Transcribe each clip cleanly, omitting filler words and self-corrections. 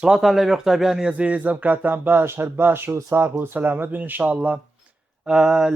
سڵاتان لەبێ قوتابیانی عەزیز، ئەم کاتان باش هەر باش و ساغ و سەلامەت بن ئینشاءڵڵا.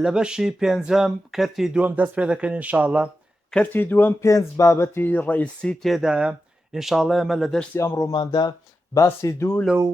لە بەشی پێنجەم کەرتی دووەم دەست پێ دەکەن ئینشاءڵڵا. کەرتی دووەم 5 بابەتی ڕئیسی تێدایە. ئینشاءڵڵا ئێمە لە دەرسی ئەمڕۆماندا باسی دوو لەو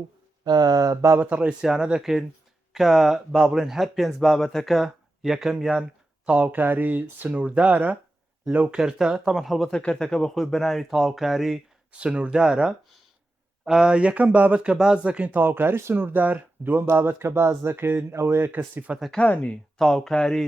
بابەتە ڕئیسیانە دەکەین کە با بڵێن هەر 5 بابەتەکە یەکەمیان تەواوکاری سنووردارە لەو کەرتە. تەمەن هەڵبەتە کەرتەکە بەخۆی بەناوی تەواوکاری سنووردارە. یەکەم بابەت کە باز دەکەین تەواوکاری سنووردار، دووەم بابەت کە باز دەکەین ئەوەیە کە سیفەتەکانی تەواوکاری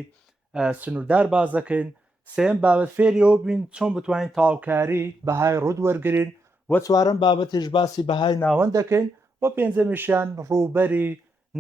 سنووردار باز دەکەین. سێم بابەت فێریەوە بین چۆن بتوانین تەواوکاری بەهای ڕوود وەرگرین، وە چوارەم بابەتیش باسی بەهای ناوەند دەکەین، وە پێنجەمیشیان ڕووبەری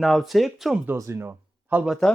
ناوچەیەک چۆن بدۆزینەوە. هەڵبەتە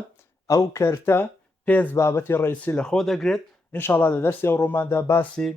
ئەو کەرتە 5 بابەتی ڕئیسی لەخۆ دەگرێت. ئینشاءڵڵا لە دەرسی ئەوڕۆماندا باسی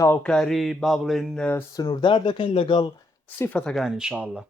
تاوکاری با بڵێن سنووردار دەکەین لەگەڵ سیفەتەکانی ئینشاءڵڵا.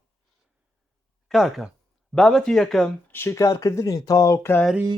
کاکە بابەتی یەکەم شیکارکردنی تاوکاری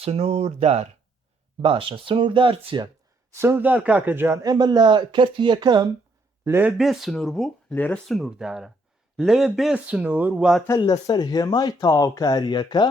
سنووردار. باشە، سنووردار چییە؟ سنووردار کاکە جان، ئێمە لە کەرتی یەکەم لێ بێ سنوور بوو، لێرە سنووردارە. لەوێ بێ سنوور واتە لەسەر هێمای تاوکاریەکە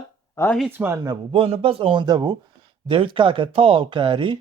هیچمان نەبوو، بۆ نەبەس ئەوەندە بوو دەوێت کاکە تاوکاری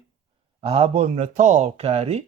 بۆ منە تاوکاری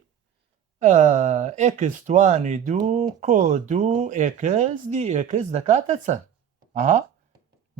ئێکس توانی دوو کۆ دوو ئێکس دی ئێکس دەکاتە چەند؟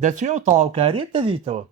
دەچێ و تاوکاریت دەدیتەوە.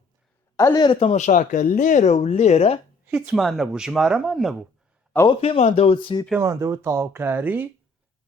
لێرە تەمەشاکە لێرە و لێرە هیچمان نەبوو، ژمارەمان نەبوو. ئەوە پێمان دەوتی پێمان دەوت تاوکاری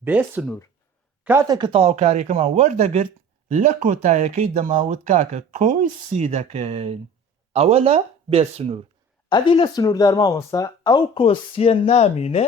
بێ سنوور. کاتێک کە تاوکاریەکەمان وەردەگرت لە کۆتایەکەی دەماوت کاکە کۆی سی دەکەین، ئەوە لە بێ سنوور. ئەدی لە سنووردار مامۆستا ئەو کۆسیە نامینێ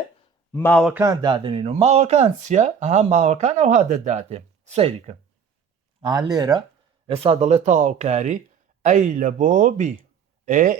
ماوەکان دادنین و ماوەکان چییە؟ ماوەکان ئەوها دەداتێ سەیریکە. لێرە ئێستا دەڵێت تاوکاری ئەی لە بۆ بی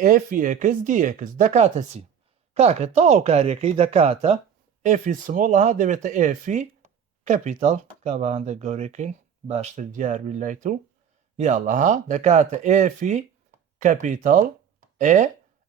ئێفی ئێکس دی ئێکس دەکاتە چی؟ کاکە تاوکاریەکەی دەکاتە ئێفی سمۆڵ دەبێتە ئێفی کەپیتەڵ. کاباندە گەورەکەین باشتر دیاربی لایت و یاڵەها دەکاتە ئێفی کەپیتەڵ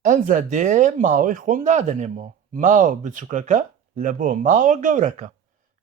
ئەنجە دێ ماوەی خۆم دادەنێمەوە، ماوە بچووکەکە لە بۆ ماوە گەورەکە.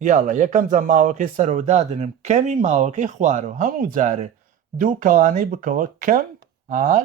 یاڵە یەکەم جا ماوەکەی سەرەوە دادنم کەمی ماوەکەی خوارەوە هەموو جارێ دوو کەوانەی بکەوە کەم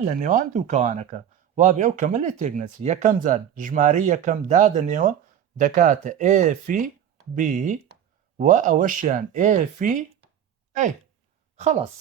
لە نێوان دوو کەوانەکە وابێ ئەو کەمە لێ تێک نەچی. یەکەم جار ژماری یەکەم دادنێەوە دەکاتە ئێفی بی و ئەوەشیان ئێفی ئەی خەڵاس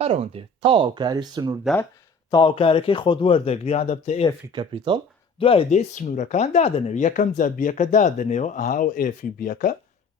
هەرەوەندێ تاوکاری سنووردار. تاوکارەکەی خۆت وەردەگریان دەبتە ئێفی کەپیتەڵ، دوای دەی سنوورەکان دادنێو. یەکەم جار بیەکە دادنێەوە ئەو ئێفی بیەکە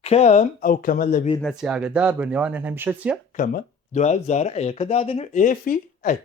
کەم ئەو کەمە لەبیر نەچی ئاگدار بە نێوانیان هەمیشە چییە؟ کەمە. دوای جارە ئەیەکە دادنێو ئێفی ئەی.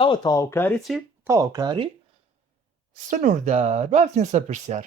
ئەوە تاوکاری چی؟ تاوکاری سنووردار. بابچین سەر پرسیار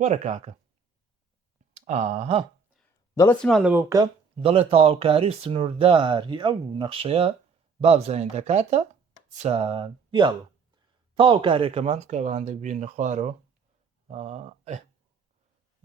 وەرە کاکە. دەڵێ چیمان لەبە بکە؟ دەڵێ تاوکاری سنووردار هی ئەو نەخشەیە بابزانین دەکاتە چەند؟ یاڵە تاوکارێکەمان کە باندێک بین نەخوارەوە.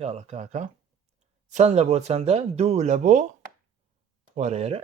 یاڵە کاکە چەند لە بۆ چەندە؟ دوو لە بۆ وەرێرە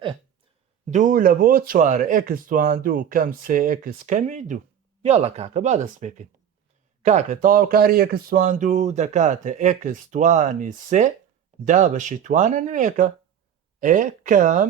دوو لە بۆ چوارە ئێکس توان دوو کەم سێ ئێکس کەمی دوو. یاڵە کاکە با دەست پێکەین. کاکە تاوکاری ئێکس توان دوو دەکاتە ئێکس توانی سێ دابەشی توانە نوێیەکە کەم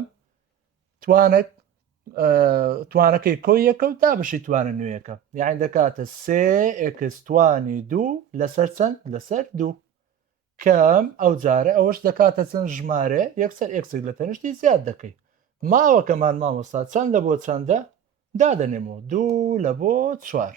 توانەکەی کۆی یەکە و دابشی توانە نوێیەکە، یعنی دەکاتە سێ ئێکس توانی دوو لەسەر چەند؟ لەسەر دوو کەم ئەو جارە ئەوەش دەکاتە چەند ژمارە یەکسەر ئێکسێک لە تەنیشتی زیاد دەکەی. ماوەکەمان مامۆستا چەند لە بۆ چەندە؟ دادەنێمەوە دوو لە بۆ چوار.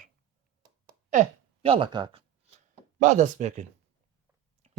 یاڵە کاک با دەست پێکەین.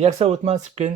یەکسەر وتمان چ بکەین؟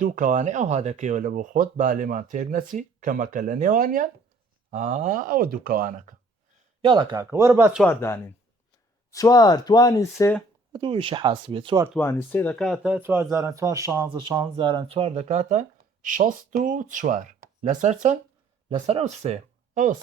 دوو کەوانەی ئەو هادەکەیەوە لە بۆ خۆت با لێمان تێک نەچی کەمەکە لە نێوانیان ئەوە دوو کەوانەکە. یاڵە کاکە وەرە با چوار دانین. چوار توانی سێ دوویشی حاسبێت. چوار توانی سێ دەکاتە 4 جاران 4 16 16 جاران 4 دەکاتە 64 لەسەر چەند؟ لەسەر ئەو سێ ئەوس.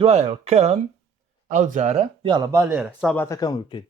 دوایەوە کەم ئەو جارە یاڵە با لێرە حساباتەکەم بکەیت.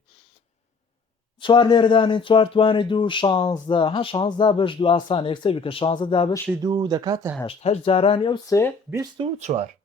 4 لێرەدانین 4 توانی دوو 16 16 بەش دوو ئاسان یەکسە بکە 16 دابەشی دوو دەکاتە 8 جارانی ئەو سێ 24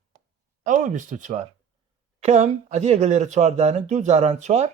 ئەوە 24 کەم ئەدی ئەگە لێرە 4 دانن دوو جاران 4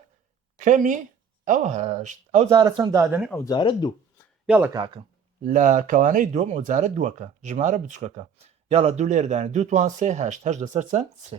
کەمی ئەو 8 ئەو جارە چەند دادنێ؟ ئەو جارە دوو. یاڵە کاکە لە کەوانەی دووەم ئەو جارە دووەکە ژمارە بچووکەکە یاڵە دوو لێردانە دو توان سێ هەشت هەشت لەسەر چەند سێ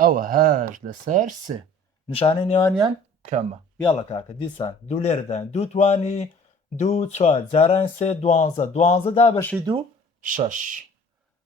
ئەوە هەشت لەسەر سێ نیشانەی نێوانیان کەمە یاڵە کاکە دیسان دوو لێردان دوو توانی دوو چوار جاران سێ دوانزە دوانزە دابەشی دوو شەش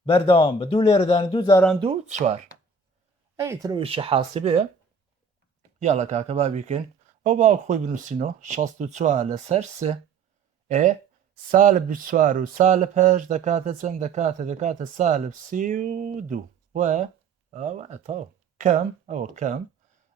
بەردەوام بە دوو لێردان دوو جاران دوو چوار ئەیترەوەیشی حاسبێ یاڵە کاکە بابیکەین ئەو باو خۆی بنووسینەوە 64 لەسەر سێ ئێ سالب 24 و سالب هەشت دەکاتە چەند دەکاتە سالب 32 وایە ئەوە کەم ئەوە کەم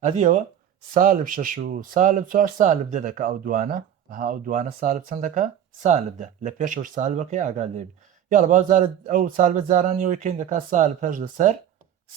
ئەدیەوە سالب 6 و سالب 4 سالب دە دەکە ئەو دوانە ئەو دوانە سالب چەند دەکە سالب دە لە پێشەوە سالبەکەی ئاگال لێبی یاڵە باوزارە ئەو سالبە جارانیەوەی کەین دەکات سالب هەشت لەسەر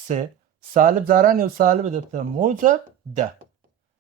سێ سالب جارانی و سالب دەبتە موجب دە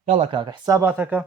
یاڵە کاکە حساباتەکە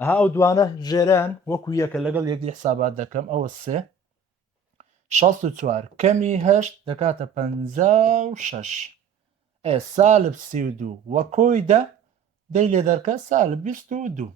ئەها ئەو دوانە ژێران وەکو یەکە لەگەڵ یەکدی حسابات دەکەم ئەوە سێ 64 کەمی هەشت دەکاتە 56 ئێ سالب 32 وە کۆی دە دەی لێ دەرکە سالب 22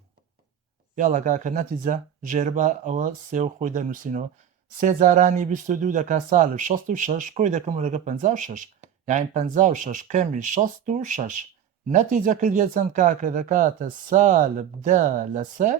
یاڵە کاکە نەتیجە ژێربە ئەوە سێ و خۆی دەنووسینەوە سێ جارانی 22 دەکات سالب 66 کۆی دەکەم و لەگە 56 یاین 56 کەمی 66 نەتیجە کردێ چەند کاکە دەکاتە سالب دە لەسەر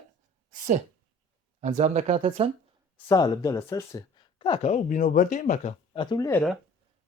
سێ ئەنجام دەکاتە چەند سالب دە لەسەر سێ کاکە ئەو بینەوبەردەی مەکە ئەتو لێرە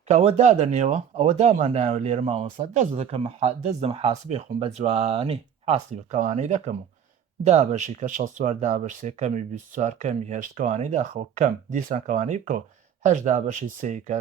کەوە دادەنێەوە ئەوە دامان ناوە لێرە ماوەسا دەست دەکەم دەست دەم حاسبێ خۆم بە جوانی حاسی بەکەوانەی دەکەم و دابەشی کە 64 دابش سێ کەمی 24 کەمی هەشت کەوانەی داخەوە کەم دیسان کەوانەی بکەوە هەشت دابەشی سێکە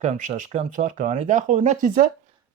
کەم 6 کەم 4 کەوانەی داخەوە نەتیجە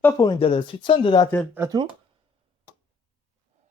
بە پۆین دەدەچیت چەند دەداتێت ئەتوو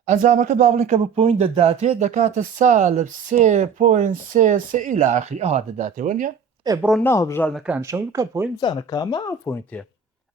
ئەنجامەکە باڵین کە بە پۆین دەداتێت دەکاتە سالب 3.33 ئیلاخی ئەها دەداتێەوە نیە بڕۆ ناوە بژارنەکان شەم بکە پۆین بزانە کامە ئەو پۆینتێ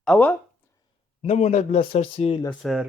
ئەوە نمونەک لەسەرچی لەسەر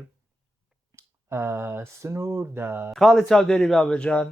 سنووردا خاڵی چاودێری بابەجان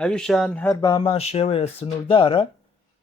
ئەویشان هەر بە هەمان شێوەیە سنووردارە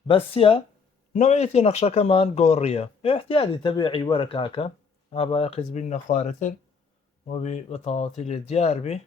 بەسیە نەوەیەتی نەخشەکەمان گۆڕیە احتیادی تەبیعی وەرە کاکە ئابا قزبین نەخوارەتر وەبی بەتەواوەتی لێ دیاربی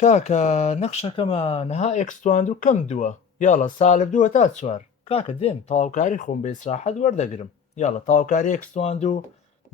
کاکە نەخشەکەمان نەها ئێکستوان و کەم دووە یاڵە سالب دووە تا چوار کاکە دێم تاوکاری خۆم بە ئیسراحەت وەردەگرم یاڵە تاوکاری ئێکستوان و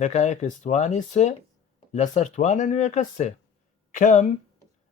دەکایە کەستوانی سێ لەسەر توانە نوێەکە سێ کەم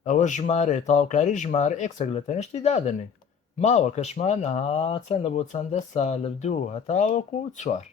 ئەوە ژمارە تاوکاری ژمارە ئێکسێک لە تەنیشتی دادنێ ماوە کەشمان چەند لە بۆ چەندە سالب دوو هەتاوەکو چوار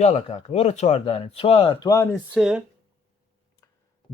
یاڵە کاکە وەرە چواردانێت چوار توانی سێ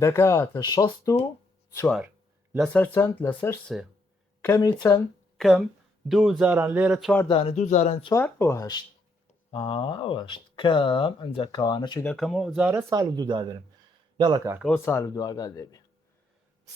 دەکاتە 64 لەسەر چەند لەسەر سێ کەمی چەند کەم دوو جاران لێرە چواردانە دوو جاران چوار بۆ هەشت ئەوەشت کەم ئەنجە کەوانەشی دەکەمەوە جارە سالب دوو دادرم یاڵە کاکە ئەوە سالب دوو ئاگا دێبێ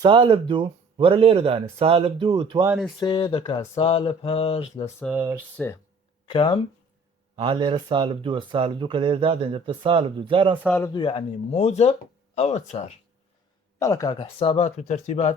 سالب دوو وەرە لێرەدانێت سالب دوو توانی سێ دەکات سالب هەشت لەسەر سێ کەم لێرە سالب دووە سالب دوو کە لێردا دەبتە سالب دوو جاران سالب دوو یعنی موجب ئەوە چار یاڵە کاکە حسابات و تەرتیبات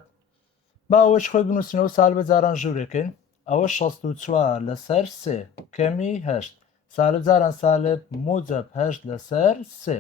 باوەش خۆی بنووسینەوە سالبە جاران ژوورەکەین ئەوە 64 لەسەر سێ کەمی هەشت سالب جاران سالب موجب هەشت لەسەر سێ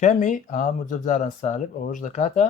کەمی موجب جاران سالب ئەوەش دەکاتە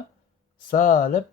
سالب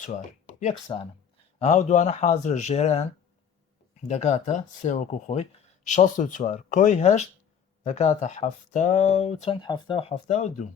چوار یەکسانە ئاو دوانە حازرە ژێران دەکاتە سێوەکو خۆی 64 کۆی هەشت دەکاتە چەند هەفتا و دوو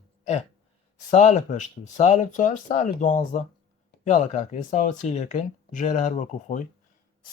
سالب هەشت و سالب چوار سالب دوانزە یاڵە کاکە ئێستاوە چیلەکەین ژێرە هەر وەکو خۆی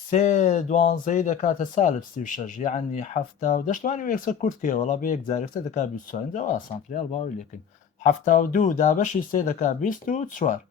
سێ دوانزەی دەکاتە سالب 36 یعنی هەفتا و دەشتوانی و یەکسەر کورتکەوە وڵا بە یەک جارێکتە دەکات 24 ئاسانتریال باوی لێکن هەفتا و دوو دابەشی سێ دەکات 24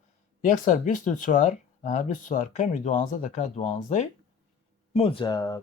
یەکسەر 24 کەمی دوانزە دەکات دوانزەی موجب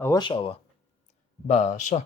ئەوەش ئەوە باشە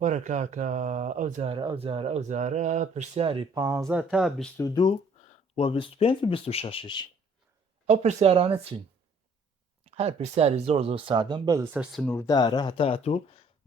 وەرە کاکە ئەو جارە پرسیاری 15 تا 22 و 25 و 26 ئەو پرسیارانە چین هەر پرسیاری زۆر سادەم بەس سەر سنووردارە هەتا تو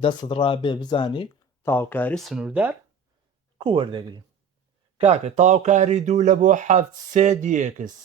دەست ڕابێ بزانی تاوکاری سنووردار کو وەردەگرین کاکە تاوکاری دوو لە بۆ حەفت سێ دیێکس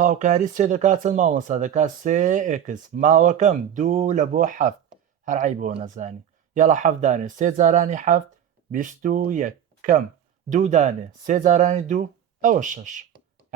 تاوکاری سێ دەکات چەند ماوەسا دەکات سێ ئێکس ماوەکەم دوو لە بۆ حەفت هەرعی بۆ نەزانی یاڵە حەفت دانێ سێ جارانی حەفت 21 کەم دوو دانێ سێ جارانی دوو ئەوە 6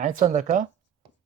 يعني چەند دەکا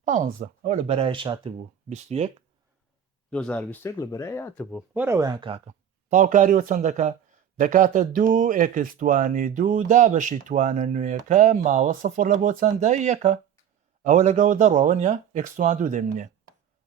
15 ئەوە لە بەرای شاتە بوو 21 2021 لە بەرای یاتە بوو وەرەوەیان کاکە تاوکاریەوە چەند دەکا دەکاتە 2x توانی 2 دابەشی توانە نوێیەکە ماوە سفر لە بۆ چەندە یەکە ئەوە لەگەڵ دەڕەوە نیە x توان 2 دەمینێ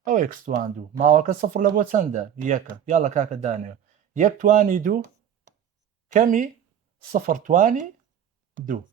ئەوە x توان 2 ماوەکە سفر لە بۆ چەندە یەکە یا لە کاکە دانێەوە 1 توانی 2 کەمی سفر توانی 2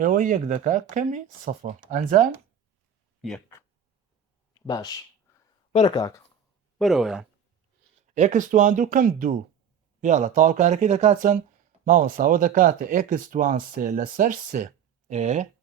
ئێوە یەک دەکا کەمی سفر ئەنجام یەک باش وەرە کاکە وەرەوەیان x توان 2 کەم 2 یاڵە تاوکارەکەی دەکات چەند ماوەساوە دەکاتە x توان 3 لەسەر 3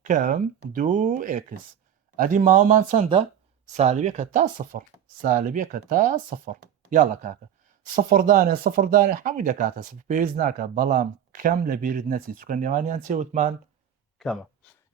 کەم 2x ئەدی ماوەمان چەندە سالبیەکە تا سفر سالبیەکە تا سفر یاڵە کاکە سفر دانێ سفر دانێ هەمووی دەکاتە سفر پێویست ناکە بەڵام کەم لە بیرت نەچی چکە نێوانیان چێوتمان کەمە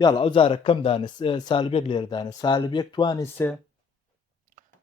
یاڵە ئەو جارە کەم دانێ سالبێک لێردانێ سالبیەک توانی 3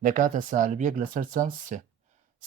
دەکاتە سالبیەک لەسەر چەند 3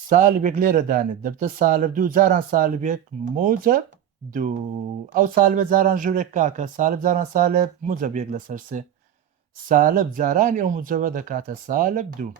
سالبێک لێرە دانێت دەبتە سالب 2 جاران سالبێک موجب 2 ئەو سالبە جاران ژوورێک کاکە سالب جاران سالب موجبێک لەسەر 3 سالب جارانی ئەو موجبە دەکاتە سالب 2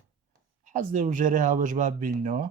حەز لێ وژێرە هاوبەش با بینەوە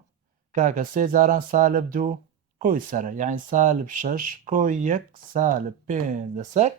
کاکە 3 جاران سالب 2 کۆی سەرە یعنی سالب 6 کۆی 1 سالب 5 لەسەر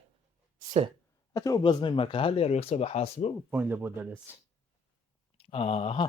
3 ئەتەوە بەزنەی مەکە هەر لێرە یەکسە بە حاسبە و پۆین لە بۆ دەلێت ئاها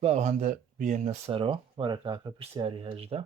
با ئەو هەندە بێنە سەرەوە وەرە کاکە پرسیاری هەژدە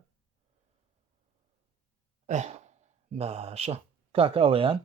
باشە کاکە ئەوەیان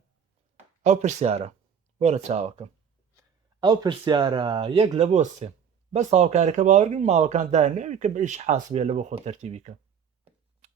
ئەو پرسیارە وەرە چاوەکەم ئەو پرسیارە یەک لە بۆ سێ بەس هاوکارەکە باوەرگن ماوەکان دانێوی کە بەئیش حاسبێ لە بۆ خۆ تەرتیبیکە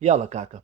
یاڵە کاکە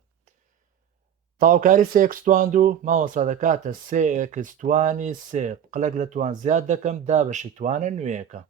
تاوکاری 3x توان 2 ماوەسا دەکاتە 3x توانی 3 قلەک لە توان زیاد دەکەم دابەشی توانە نوێیەکە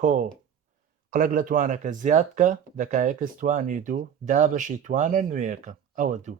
کۆ قلەک لە توانەکە زیادکە دەکایەکس توانی 2 دابەشی توانە نوێیەکە ئەوە 2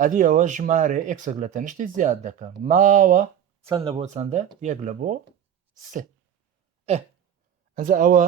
ئەدی ئەوە ژمارە ئێکسێک لە تەنیشتی زیاد دەکە ماوە چەند لە بۆ چەندە یەک لە بۆ سێ ئەنجا ئەوە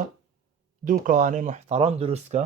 دوو کەوانەی محتەڕەم دروستکە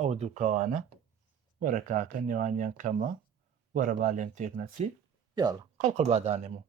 ئەو دوو کەوانە وەرە کاکە نێوانیان کەمە وەرە با لێم تێک نەچی یاڵە قەڵقڵ بادانێمەوە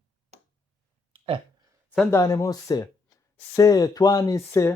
چەند دانێمەوە سێ توانی سێ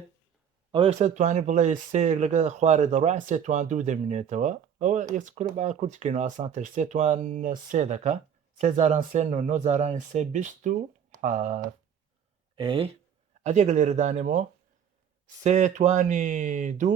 ئەو یەکسە توانی بڵێ سێک لەگە خوارە دەڕای سێ توان 2 دەمینێتەوە ئەوە یەک کوڕ با کورتکەینەوە ئاسانتر سێ توان سێ دەکە سێ جاران سێ نۆ جارانی سێ 27 ئەدێگە لێرە دانێمەوە سێ توانی 2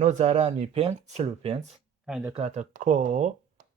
نۆ جارانی 5 45 هاین دەکاتە کۆ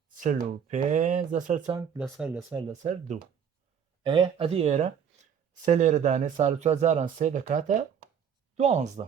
45 لەسەر چەند لەسەر 2 ئەدی ئێرە سێ لێرە دانێ سال 4 جاران سێ دەکاتە 12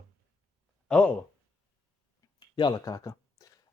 ئەوە یاڵە کاکە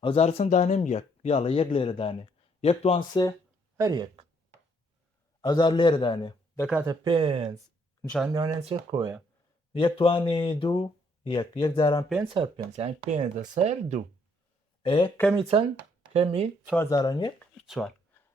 ئەو جارە چەند دانێم یەک یاڵە یەک لێرە دانێ یەک توان سێ هەر یەک ئەو جار لێرە دانێ دەکاتە 5 نیشان نێوانیان چێ کۆیە یەک توانی 2 یەک جاران 5 هەر 5 یعنی 5 لەسەر 2 کەمی چەند کەمی 4 جاران 1 4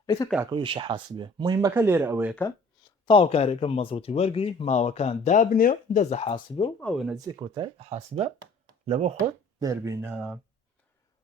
ئێتر کاکە ئیشە حاسبێ مهمەکە لێرە ئەوەیەکە تاوکارێکم مەزوتی وەرگری ماوەکان دابنێ و دەزە حاسبە و ئەوە نەجێ کۆتای حاسبە لە بۆ خۆت دەربینە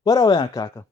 وەرەوەیان کاکە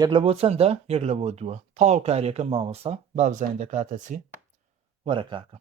یەک لە بۆ چەندە یەک لە بۆ دووە تاوکاریەکە مامۆستا با بزانین دەکاتە چی وەرە کاکە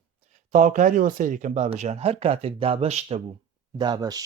تاوکاریەوە سەیریکەم بابەژیان هەر کاتێک دابەشتە بوو دابەش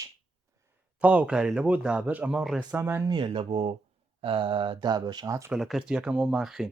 تاوکاری لە بۆ دابەش ئەمە ڕێسامان نییە لە بۆ دابەش هاتوکە لە کەرتی یەکەم ئەو ماخین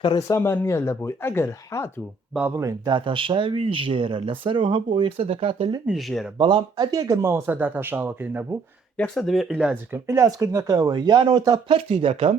کە ڕێسامان نییە لە بۆی ئەگەر هاتوو با بڵێن داتاشاوی ژێرە لەسەرەوە هەبوو ئەو یەکسە دەکاتە لەنی ژێرە بەڵام ئەدێگەر ماوەسا داتاشاوەکەی نەبوو یەکسە دەبێت عیلاجکەم عیلاجکردنەکەەوە یانەوە تا پەرتی دەکەم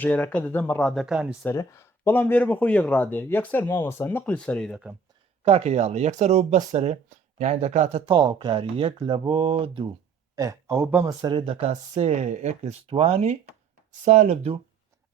ژێرەکە دەدەم ڕادەکانی سەرێ بەڵام لێرە بەخۆ یەک ڕادێ یەکسەر ماوەسا نەقلی سەری دەکەم کاکە یاڵە یەکسەرەوە بەسەرێ یانی دەکاتە تاوکاری یەک لە بۆ دوو ئەوە بەمەسەرێ دەکات سێ ئێکس توانی سالب دوو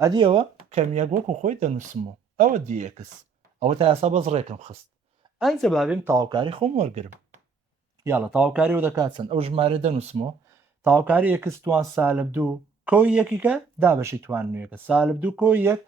ئەدیەوە کەمیەک وەکو خۆی دەنووسمەوە ئەوە دیەکس ئەوە تا یاسا بەس ڕێکم خست ئەنجە بابێم تاوکاری خۆم وەرگرم یاڵە تاوکاریەوە دەکات چەند ئەو ژمارە دەنووسمەوە تاوکاری ئێکس توان سالب دوو کۆی یەکیکە دابەشی توان نوێیەکە سالب دوو کۆی یەک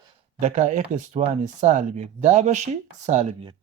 دەکا ئێکس توانی سالب یەک دابەشی سالب یەک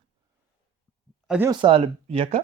ئەدێ و سالب یەکە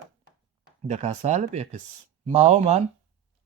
دەکا سالب ئێکس ماوەمان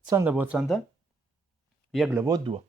چەند لە بۆ چەندە یەک لە بۆ دووە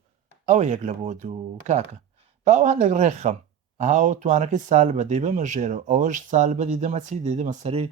ئەوە یەک لە بۆ دوو کاکە باوە هەندێک ڕێخەم ئاو توانەکەی سالبە دەی بەمە ژێرە ئەوەش سالبە دیدەمە چی دەیدەمە سەری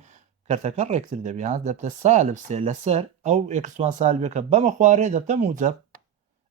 کەرتەکە ڕێکتر دەبی ها دەبتە سالب سێ لەسەر ئەو ئێکسوان سالبەکە بەمە خوارێ دەبتە موجب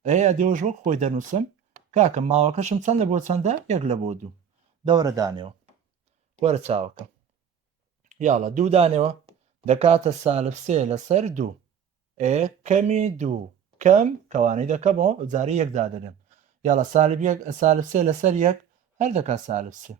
ئەدێوەش وەک خۆی دەنووسم کاکە ماوەکەشم چەندە بۆ چەندە یەک لە بۆ دوو دەورە دانێەوە وەرە چاوەکە یاڵە دوو دانێەوە دەکاتە سالب سێ لەسەر دوو کەمی دوو کەم کەوانەی دەکەمەوە جاری یەک دادەنێم یاڵە سالب سێ لەسەر یەک هەر دەکات سالب سێ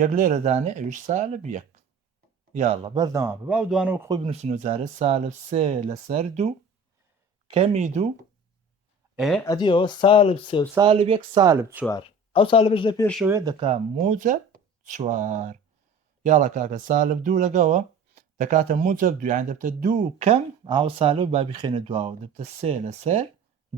یەک لێرە دانێ ئەویش سالب یەک یاڵە بەردەوام باو دوانەوە خۆی بنووسین و جارە سالب سێ لەسەر دوو کەمی دوو ئەدیەوە سالب سێ و سالب یەک سالب چوار ئەو سالبش لە پێشەوەی دەکات موجب چوار یاڵە کاکە سالب دوو لەگەوە دەکاتە موجب دویان دەبتە دوو کەم ئاو سالب بابی خێنە دواوە دەبتە سێ لەسەر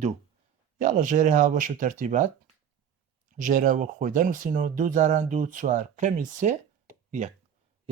دوو یاڵە ژێری هاوبەش و تەرتیبات ژێرە وەک خۆی دەنووسینەوە دوو جاران دوو چوار کەمی سێ یەک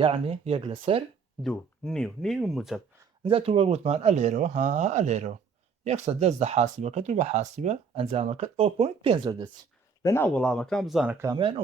یعنی یەک لەسەر دوو نیو موجب ئەجا تو وەگوتمان ئەلێرەوە ها ئەلێرەوە یەکسە دەست دە حاسبەکەت و بە حاسبە ئەنجامەکەت 0.5 دەچی لە ناو وەڵامەکان بزانە کامیان 0.5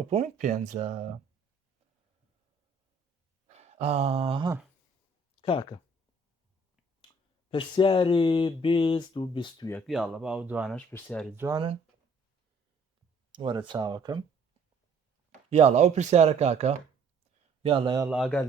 کاکە پرسیاری 20 و 21 یاڵە باو دوانش پرسیاری جوانن وەرە چاوەکەم یاڵە ئەو پرسیارە کاکە یاڵە ئاگا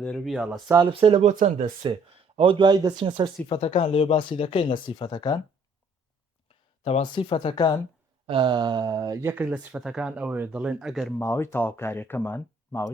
لێرەوی یاڵە سالب سێ لە بۆ چەندە سێ ئەو دوایی دەچینە سەر سیفەتەکان لێ باسی دەکەین لە سیفەتەکان تاوان سیفەتەکان یەکێک لە سیفەتەکان ئەوەیە دەڵێن ئەگەر ماوەی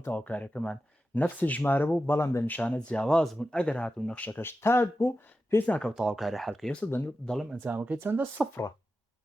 تاواکاریەکەمان نفسی ژمارە بوو بەڵام دە نیشانە جیاواز بوون ئەگەر هاتوو نەخشەکەش تاک بوو پێش ناکەوت تاواکاری حەلکە ئێستا دەڵێم ئەنجامەکەی چەندە سفرە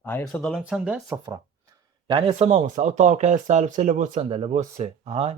ئێستا دەڵێم چەندە سفرە یعنی ئێستا مامۆستا ئەو تاواکاری سالب سێ لە بۆ چەندە لە بۆ سێ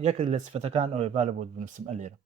یەکێک لە سیفەتەکان ئەوەی با لە بۆ بنووسم ئەلێرە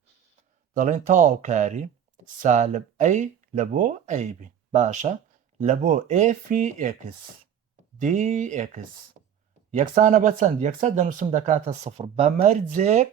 دەڵێن تاواکاری سالب ئەی لە بۆ ئەیبی باشە لە بۆ ئفی ئێکس دی ئێکس یەکسانە بە چەند یەکسە دەنووسم دەکاتە سفر بەمەرجێک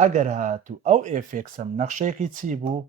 ئەگەر هاتوو ئەو ئفێکسم نەخشەیەکی چی بوو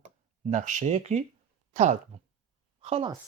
نەخشەیەکی تاک بوو خلاص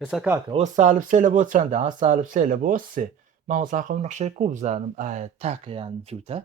ئێستا کاکە ئەو سالب سێ لە بۆ چەندە سالب سێ لە بۆ سێ ماوەساخە و نەخشەیە کو بزانم ئایا تاکەیان جووتە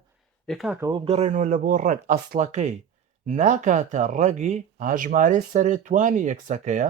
کاکەەوە بگەڕێنەوە لە بۆ ڕێک ئەسڵەکەی ناکاتە ڕەگی ژمارە سەرێ توانی یەکسەکەیە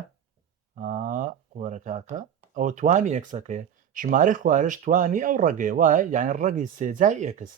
وەرە کاکە ئەو توانی یەکسەکەیە ژمارە خوارش توانی ئەو ڕێگەی وایە یان ڕەگی سێجای ئێکس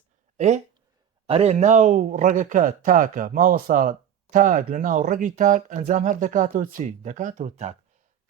ئەرێ ناو ڕێگەکە تاکە ماوەساڵت تاک لە ناو ڕێگی تاک ئەنجام هەر دەکاتەوە چی دەکاتەوە تاک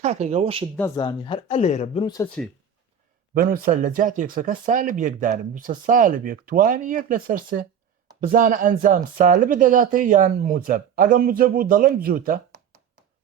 کاکەگەوەشت نەزانی هەر ئەلێرە بنووسە چی بنووسە لە جات یەکسەکە سالب یەکدارم نووسە سالب یەک توانی یەک لەسەر سێ بزانە ئەنجام سالب دەداتێ یان موجب ئەگەر موجب بوو دەڵێم جووتە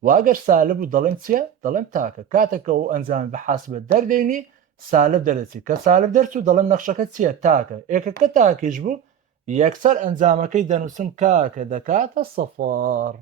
واگەر سالب و دەڵێم چییە دەڵێم تاکە کاتێکە و ئەنجام بە حاسبە دەردەینی سالب دەرەچی کە سالب دەرچوو دەڵێم نەخشەکە چییە تاکە ئێکەکە تاکیش بوو یەکسەر ئەنجامەکەی دەنووسم کاکە دەکاتە سەفار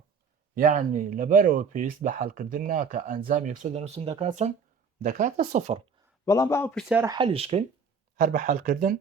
یعنی لەبەرەوە پێویست بە حەلکردن ناکە ئەنجام یەکسەر دەنووسن دەکاتن دەکاتە سفر بەڵام باو پرسیارە حەلیشکەین هەر بە حەلکردن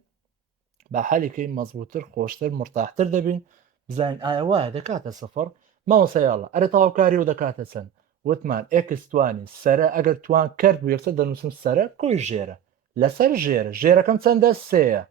بە حەلیکەی مەزبووتر خۆشتر مرتاحتر دەبین بزانین ئایا وایە دەکاتە سفر ماوەسەیاڵە ئەرە تاواکاری و دەکاتە چەند وتمان ئێکس توانی سەرە ئەگەر توان کرد بوو یەکسەر دەنووسم سەرە کۆی ژێرە لەسەر ژێرەکەم چەندە سەیە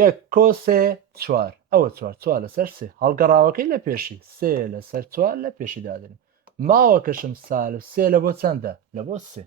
یەک کۆ سێ چوار ئەوە چوار لەسەر سێ هەڵگەڕاوەکەی لە پێشی سێ لەسەر چوار لە پێشی دادنیم ماوەکەشم سالب سێ لە بۆ چەندە لە بۆ سێ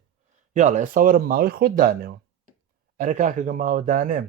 یاڵە ئێستا وەرم ماوەی خۆت دانێەوە ئەرە کاکەگە ماوە دانێم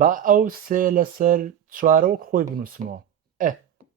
با ئەو سێ لەسەر چوارەوە خۆی بنووسمەوە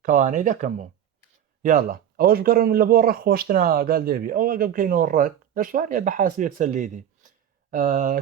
کەوانەی دەکەمەوە یاڵە ئەوەش گەڕم لە بۆ ڕێک خۆشتنا ئاگال دێبی ئەو ئەگە بکەینەوە ڕێک لە شوارە بە حاسی یەکسەر لێدی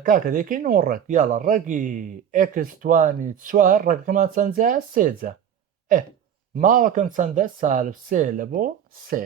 کاکە دەکەینەوە ڕێک یاڵە ڕێگی ئێکس توانی چوار ڕێکەکەمان چەندجا سێجا ماوەکەم چەندە سالب سێ لە بۆ سێ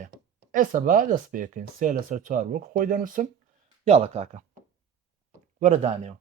ئێستا با دەست پێکەین سێ لەسەر چوار وەک خۆی دەنووسم یاڵە کاکە وەرە دانێەوە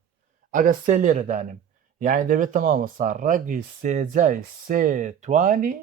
ئەگە سێ لێرە دانم یعنی دەبێت تەمامەسا ڕەگی سێجای سێ توانی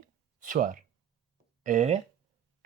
چوار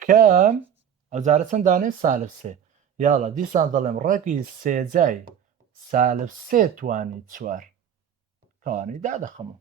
کەم ئەوجارە چەند دانێت سالب سێ یاڵە دیسان دەڵێم ڕەگی سێجای سالب سێ توانی چوار کەوانەی دادەخەمەوە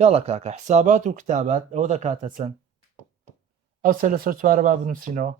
یاڵە کاکە حسابات و کتابات ئەوە دەکاتە چەند ئەو سێ لەسەر چوارە با بنووسینەوە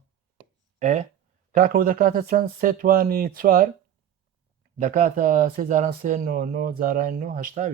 کاکە و دەکاتە چەند سێ توانی چوار دەکاتە سێ جاران سێ نۆ جاران هەشتا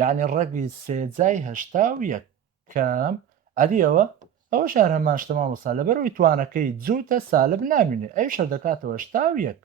یعنی ڕەگی سێجای هەشتا و یەک کەم ئەدیەوە ئەوە شار هەماشتە مامۆستا لەبەرەوەی توانەکەی جووتە سالب نامینێ ئەوی شەر دەکاتەوە هەشتا و یەک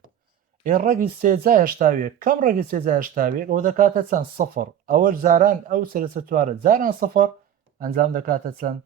ڕەگی سێجای هەشتاویەک کەم ڕەگی سێجای هەشتاویەک ئەوە دەکاتە چەند سفر ئەوە جاران ئەو سەرسە توارە جاران سفر ئەنجام دەکاتە چەند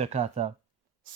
دەکاتە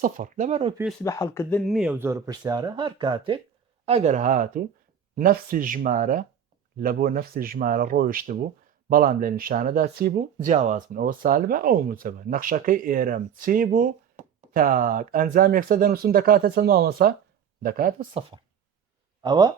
سفر لەبەرەوە پێویستی بە حەڵکردن نییە و زۆر پرسیارە هەر کاتێک ئەگەر هاتوو نەفسی ژمارە لە بۆ نەفسی ژمارە ڕۆیشت بوو بەڵام لە نیشانەدا چی بوو جیاواز بن ئەوە سالبە ئەو موچەبە نەخشەکەی ئێرەم چی بوو تاک ئەنجام یەکسە دەنووسم دەکاتە چەند مامۆستا دەکاتە سفر ئەوە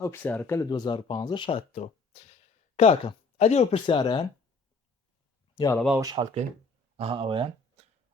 ئەو پرسیارەکە لە 2015 هاتەوە کاکە ئەدی ئەو پرسیارەیان یاڵە باوەش حەڵکەین ئەها ئەوەیان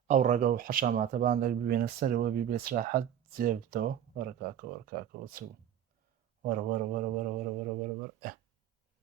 ئەو ڕێگە و حەشاماتەبان ببێنە سەرەوە بی بێسراحەت جێبتەوە وەرە کاکە وەرە کاکەوە چ بوو وەرە وەرە وەرە وەرە وەرە وەرە وەرە وەرە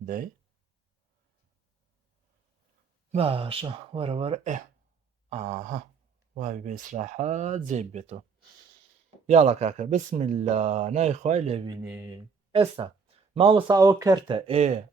دەی باشە وەرە وەرە ئاها وای بێسراحەت جێب بێتەوە یاڵە کاکە بسم الله نایخوای لێبینی ئێستا مامۆستا ئەوە کەرتە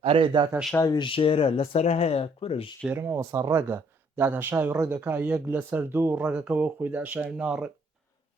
ئەرێ داتاشاوی ژێرە لەسرە هەیە کورە ژێرە مامۆستا ڕەگە داتاشاوی ڕێک دەکا یەک لەسەر دوو ڕێگەکەەوە خۆی داشاوی ناڕێک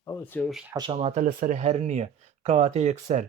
ئەو حەشەماتە لەسەر هەر نییە کەواتە یەکسەر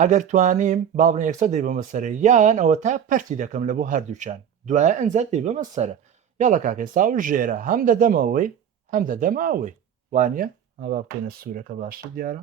ئەگەر توانیم با بڵێن یەکسەر دەی بەمە سەرە یان ئەوە تا پەرتی دەکەم لە بۆ هەردووچان دوایە ئەنجات دەی بەمە سەرە یاڵە کاکەی ساو ژێرە هەم دەدەمەوەی هەم دەدەماوەی وانە ئاوا بکەینە سوورەکە باشتر دیارە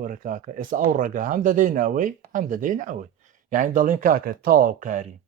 وەرە کاکە ئێستا ئەو ڕێگە هەم دەدەینەوەی هەم دەدەین ئەوەی یعنی دەڵێن کاکە تەواوکاری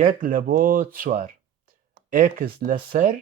یەک لە بۆ چوار ئێکس لەسەر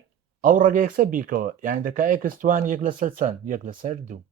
ئەو ڕێگە یەکسە بیکەوە یعنی دەکا ئێکس توان یەک لەسەر چەند یەک لەسەر دوو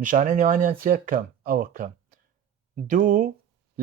نیشانەی نێوانیان چیە کەم ئەوە کەم دوو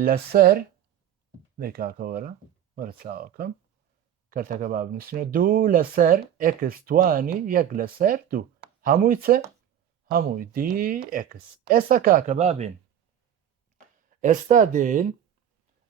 لەسەر دەی کاکە وەرە وەرە چاوەکەم کەرتەکە با بنووسینەوە دوو لەسەر ئێکس توانی یەک لەسەر دوو هەمووی چە هەمووی دی ئێکس ئێستا کاکە بابێن ئێستا دێن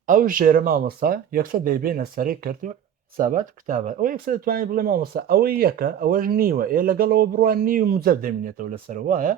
ئەو ژێرە مامۆستا یەکسە دەیبێنە سەرەی کردو سابات کتابە ئەو یەکسە دەتوانین بڵێ مامۆستا ئەوەی یەکە ئەوەش نیوە لەگەڵەوە بڕوان نی و موجب دەمێنێتەوە لەسەر وایە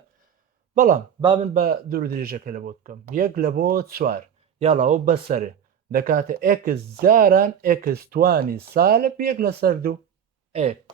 بەڵام بابن بە دوور درێژەکە لە بۆ بکەم یەک لە بۆ چوار یاڵەوە بەسەرێ دەکاتە ئێکس جاران ئێکس توانی سالب یەک لەسەر دوو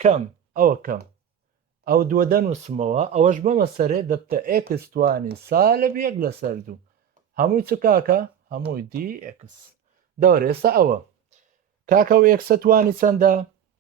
کەم ئەوە کەم ئەو دووە دەنووسمەوە ئەوەش بەمە سەرێ دەبتە ئێکس توانی سالب یەک لەسەر دوو هەمووی چ کاکە هەمووی دی ئێکس دەوەرە ئێستا ئەوە کاکە و یەکسە توانی چەندە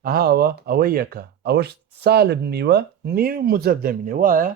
ئەهاوە ئەوە یەکە ئەوەش سالب نیوە نیو موجب دەمینێ وایە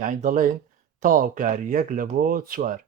یعنی دەڵێن تەواوکاری یەک لە بۆ چوار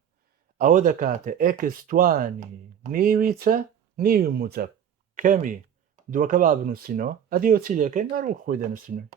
ئەوە دەکاتە ئێکس توانی نیوی چە نیوی موجب کەمی دووەکە با بنووسینەوە ئەدیەوە چی لەکەین نەڕوو خۆی دەنووسینەوە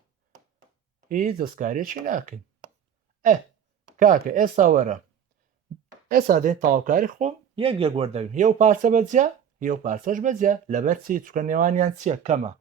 هیچ دەستکارێکی ناکەین کاکە ئێستا وەرە ئێستا دێن تەواوکاری خۆم یەک یەک وەردەوین یە و پارچە بەجیا یە و پارچەش بەجیا لەبەر چی چکە نێوانیان چییە کەمە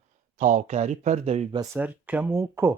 تەواوکاری پەردەوی بەسەر کەم و کۆ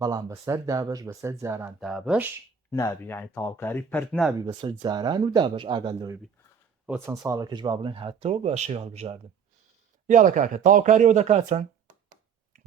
بەڵام بەسەر دابش بەسەر جاران دابش نابی یعنی تەواوکاری پەرد نابی بەسەر جاران و دابش ئاگال لەوەی بی ئەو چەند ساڵێکیش با بڵێن هاتەوە بە شێ هەڵبژاردن یاڵە کاکە تەواوکاریەوە دەکات چەند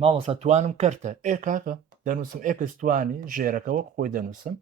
مامۆستا توانم کەرتە کاکە دەنووسم ئێکس توانی ژێرەکەەوە خۆی دەنووسم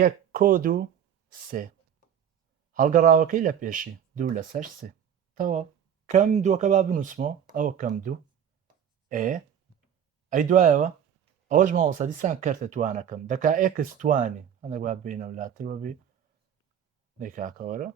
یەک کۆد و سێ هەڵگەڕاوەکەی لە پێشی دوو لەسەر سێ تەواو کەم دووەکە با بنووسمەوە ئەوە کەم دوو ئەی دوایەوە ئەوەش مامۆستا دیسان کەرتە توانەکەم دەکا ئێکس توانی هەندێک با بینە ولاترەوە بی دەی کاکەوەرە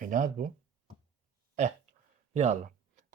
عینات بوو یاڵە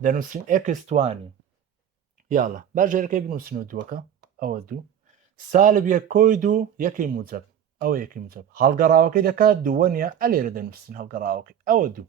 دەنووسین ئێکس توانی یاڵە با ژێرەکەی بنووسینەوە دووەکە ئەوە دوو سالب یەک کۆی دوو یەکی موجب ئەوە یەکی موجب هەڵگەڕاوەکەی دەکات دووە نیە ئەلێرە دەنووسین هەڵگەڕاوەکەی ئەوە دوو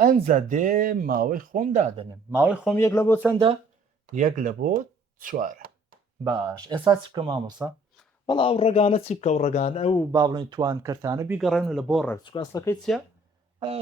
ئەنجە دێ ماوەی خۆم دادەنن ماوەی خۆم یەک لە بۆ چەندە یەک لە بۆ چوارە باش ئێستا چ بکە مامۆستا بەڵا ئەو ڕێگانە چی بکە و ڕێگان ئەو با بڵێن توان کەرتانە بیگەڕێن لە بۆ ڕێک چکاسەکەی چیە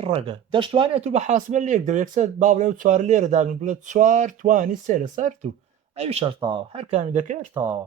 ڕێگە دەشتوانێت و بە حاسبە لێک دەوێکسە با بڵێ و چوار لێرە دابن بڵێ چوار توانی سێ لەسەر تو ئەوی شەرتاوە هەر کامی دەکەێت تاوە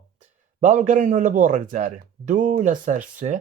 با بگەڕێنەوە لە بۆ ڕێک جارێ دوو لەسەر سێ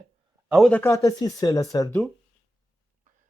ئەوە دەکاتە سی سێ لەسەر دوو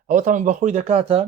ئەوە تەمەن بەخۆی دەکاتە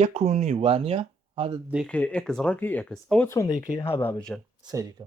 یەک و نی وانە دەیکەی ئێکس ڕێکی ئێکس ئەوە چۆن دەیکەی ها بابجن سەیریکە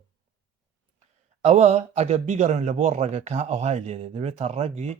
ئەوە ئەگە بیگەڕن لە بۆ ڕێگەکە ئەوهای لێرێ دەبێتە ڕێگی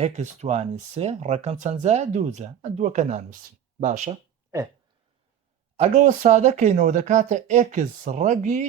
ئێکس توانی سێ ڕەکەم چەندجا دووجە دووەکە نانووسی باشە ئەگەوە سادەکەینەوە دەکاتە x ڕەگی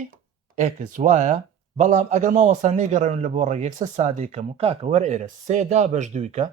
x وایە بەڵام ئەگەر ماوەسا نێگەڕێن لە بۆ ڕێگەکسە سادەیکەم و کاکە وەرە ئێرە سێدا بەش دوویکە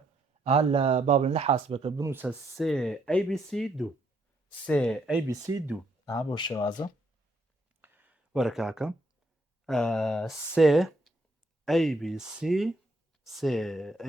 لە بابن لە حاسبەکە بنووسە سێ ABC 2 سێ ABC 2 بۆ شێوازە وەرە کاکە سێ ABC سێ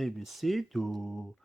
ABC 2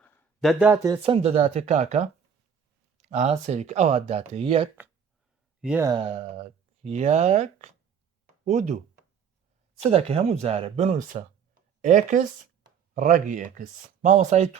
دەداتێ چەند دەداتێ کاکە سەریک ئەوە داتێ یەک یەک و دوو چ دەکە هەموو جارە بنووسە x ڕەگی x ماوەسایی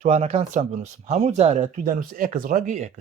توانەکان چەند بنووسم هەموو جارە تو دەنووس x ڕەگی x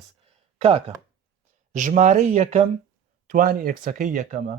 کاکە ژمارەی یەکەم توانی ئەکسەکەی یەکەمە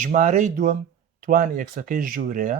ژمارەی دووەم توانی ئەکسەکەی ژوورەیە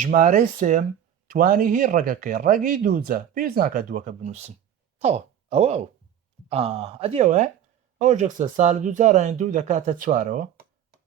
ژمارەی سێم توانی هی ڕەگەکەی ڕەگی دووجە پێویست ناکات دووەکە بنووسن تەوە ئەو ئەدیەوە ئەوە جەکسە ساڵ دووجاران دوو دەکاتە چوارەوە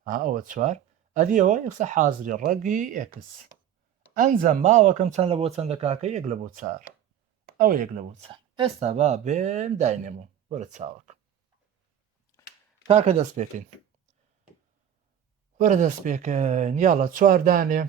ئەوە چوار ئەدیەوە یەکسە حازری ڕەگی x ئەنجە ماوەکەم چەند لە بۆ چەندە کاکە یەک لە بۆ چار ئەوە یەک لە بۆ چار ئێستا با بێن داینێمەوە وەرە چاوەکە کاکە دەست پێکەین وەرە دەست پێکەن یاڵە چواردانێ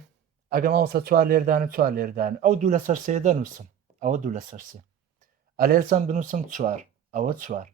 ئەگە ماوەسە چوار لێردانە چوار لێردان ئەو دوو لەسەر سێ دەنووسم ئەوە دوو لەسەر سێ ئەلێر چەند بنووسم چوار ئەوە چوار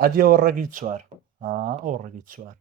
ئەدیەوە ڕەگی چوار ئەو ڕەگی چوار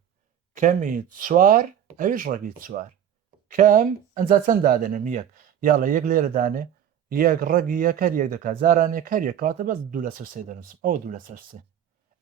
کەمی چوار ئەویش ڕەگی چوار کەم ئەنجا چەند دادەنم یەک یاڵە یەک لێرەدانێ یەک ڕەگی یەک هەر یەک دەکات جاران یەک هەر یەکاتە بەس دوو لەسەر سێ دەنووسم ئەو دوو لەسەر سێ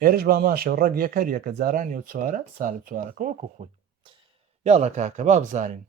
ئێرش باماشە ڕەگ یەک هەر یەکە جارانی و چوارە ساڵ چوارەکە وەکو خۆی یاڵە کاکە با بزانین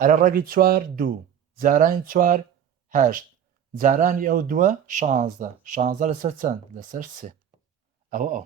ئەرە ڕەگی چوار دوو جارانی چوار هەشت جارانی ئەو دووە شانزە لەسەر چەند لەسەر سێ ئەو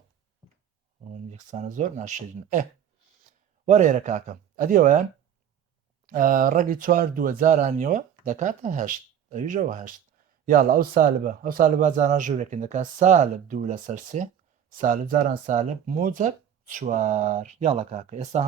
یەکسانە زۆر ناشرین وەرێرە کاکەم ئەدیەوەیان ڕەگی چوار دووە جارانیەوە دەکاتە هەشت ئەویژەوە هەشت یاڵە ئەو سالبە جاران ژوورەکەین دەکات سالب دوو لەسەر سێ سالب جاران سالب موجب چوار یاڵە کاکە ئێستا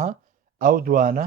ئەو دوانە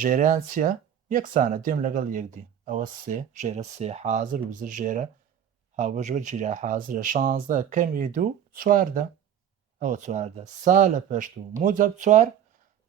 ژێریان چییە یەکسانە دێم لەگەڵ یەکدی ئەوە سێ ژێرە سێ حازر و بزر ژێرە هاوبژوە جیرا حازرە شانزدە کەمی دوو چواردە ئەوە چواردە سالە پەشت و موجب چوار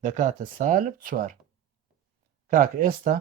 دەکاتە سالب چوار کاکە ئێستا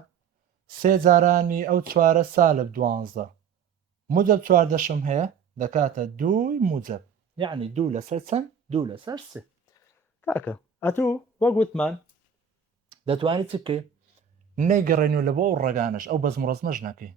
سێ جارانی ئەو چوارە سالب دوانزدە موجب چواردەشم هەیە دەکاتە دووی موجب یعنی دوو لەسەر چەند دوو لەسەر سێ کاکە ئەتوو وەگوتمان دەتوانیت چ بکەی نەیگەڕێنی و لە بۆ ئەو ڕێگانش ئەو بەزم ڕزمەش نەکەی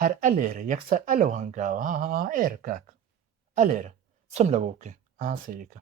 هەر ئەلێرە یەکسەر ئەلەو هەنگاوە ئێرە کاک ئەلێرە چم لە بۆ بکەین سەریکە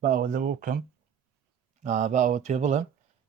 با ئەوە لە بۆ بکەم با ئەوە پێ بڵێم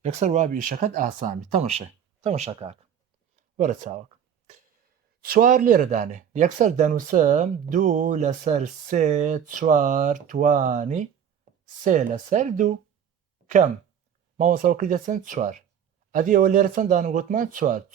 یەکسەر وابی ئیشەکەت ئاسامی تەمەشە کاک وەرە چاوەک چوار لێرەدانێ یەکسەر دەنووسم دوو لەسەر سێ چوار توانی سێ لەسەر دوو کەم ماوەسەوەکەی دەچەند چوار ئەدی ئەوە لێرە چەنددان و گوتمان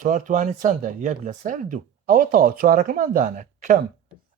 چوار توانی چەندە یەک لەسەر دوو ئەوە تەواو چوارەکەماندانە کەم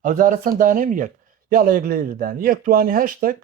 ئەو جارە چەنددانێم یەک یاڵە یەک لێرەدان یەک توانی هەشتێک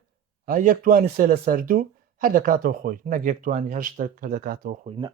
یەک توانی سێ لەسەر دوو هەر دەکاتەوە خۆی نەک یەک توانی هەشتێک هەر دەکاتەوە خۆی نە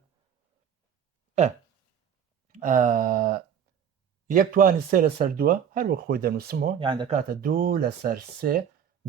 یەک توانی سێ لەسەر دووە هەروە خۆی دەنووسمەوە یان دەکاتە دوو لەسەر سێ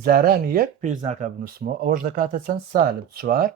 جارانی یەک پێویست ناکات بنووسمەوە ئەوەش دەکاتە چەند سالب چوار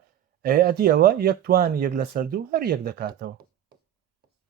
ئەدیەوە یەک توانی یەک لەسەر دوو هەر یەک دەکاتەوە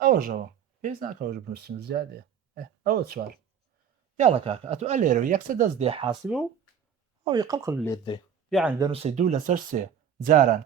ئەوەژەوە پێویست ناکەوەش بنووسین زیادێ ئەوە چوار یاڵە کاکە ئەتو ئەلێرەوە یەکسە دەست دێ حاسبە و ئەوی قەڵقل لێت دێ یعنی دەنووسی دوو لەسەر سێ جاران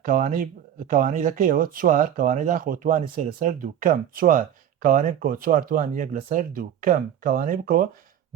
کەوانەی دەکەیەوە چوار کەوانەی داخۆ توانی سێ لەسەر دوو کەم چوار کەوانەی بکەوە چوار توانی یەک لەسەر دوو کەم کەوانەی بکەوە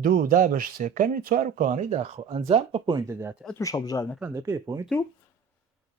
دوو دا بەش سێ کەمی چوار و کەوانەی داخۆ ئەنجام بە پۆینت دەداتێ ئەتو شەڵبژارنەکان دەکەی پۆینت و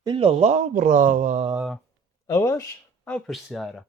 ئیلا الله بڕاوە ئەوەش ئەو پرسیارە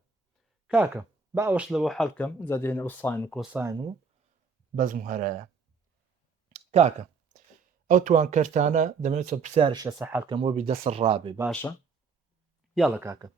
کاکە با ئەوەش لەوە حەڵکەم جا دێنە ئەو ساین و کۆساین و بەزم و هەرایە کاکە ئەو توان کەرتانە دەمێت چۆن پرسیارش لەسەر حەڵکەمەوە بی دەسڕ ڕابێ باشە یاڵە کاکە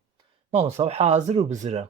مامۆستا ئەو حازر و بزرە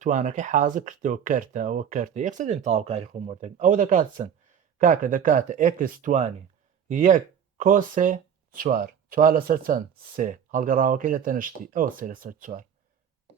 توانەکەی حازر کردەوە کەرتە ئەوە کەرتە یەکسەر دێن تاواکاری خۆمەردەن ئەوە دەکات چەند کاکە دەکاتە ئێکس توانی یەک کۆسێ چوار لەسەر چەند سێ هەڵگەڕاوەکەی لە تەنشتی ئەوە سێ لەسەر چوار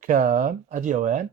کەم ئەدیەوەیان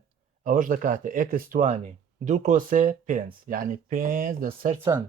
ئەوەش دەکاتە ئێکس توانی دوو کۆسێ پێنج یعنی پێنج لەسەر چەند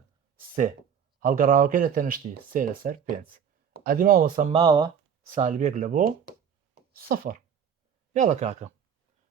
سێ هەڵگەڕاوەکەی لە تەنیشتی 3/5 ئەدی مامۆستا ماوە سالبێک لە بۆ 0 یاڵە کاکە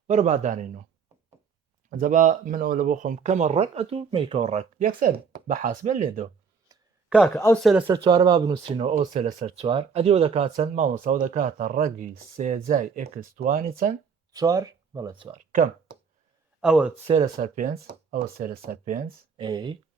وەرە با دانێنەوە جەبا منەوە لە بۆ خۆم کەمە ڕەک ئەتو میکەوە ڕەک یەکسەر بە حاسبە لێدەوە کاکە ئەو 3/4 با بنووسینەوە ئەو 3/4 ئەدیەوە دەکات چەند مامۆستا دەکاتە ڕەگی سێجای ئێکس توانی چەند 4 بەڵە 4 کەم ئەوە 3/5 ئەوە 3/5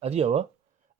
ئەدیەوە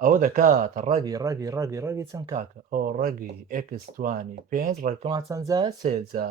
ئەوە دەکاتە ڕەگی چەند کاکە ئەو ڕەگی ئێکس توانی 5 ڕێکەمان چەندجا سێجا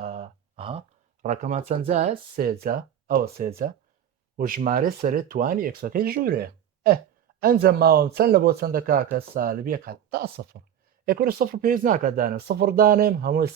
ڕەکەمان چەندجا سێجا ئەوە سێجا و ژمارە سەرێت توانی ئەکسەکەی ژوورێ ئەنجەم ماوەم چەند لە بۆ چەندە کاکە سالبیەک تا 0 ئێکوەر 0 پێویست ناکات دانێ 0 دانێم هەمووی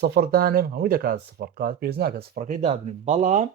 0 دانێم هەمووی دەکات 0 کات پێویست ناکە 0ەکەی دابنین بەڵام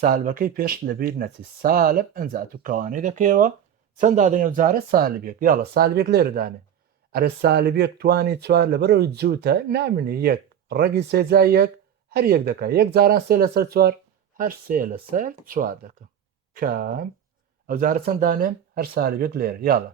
سالبەکەی پێش لەبیر نەچی سالب ئەنج تو کەوانەی دەکەوە چەند دادنێ و جارە سالبێک یاڵە سالبێک لێرەدانێ ئەرە سالبێک توانی 4 لەبەرەوەی جووتە نامێنێ یەک ڕەگی سێجای یەک هەر یەک دەکات یەک جاران 3/4 هەر 3/4 دەکەم کەم ئەو جارە چەند دانێم هەر سالبێک لێرە یاڵە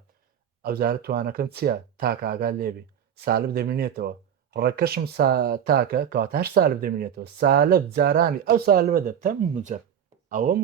ئەو جارە توانەکەم چییە تاکاگال لێبی سالب دەمێنێتەوە ڕێکەشم تاکە کەواتە هەر سالب دەمێنێتەوە سالب جارانی ئەو سالبە دەبتە موجب ئەوە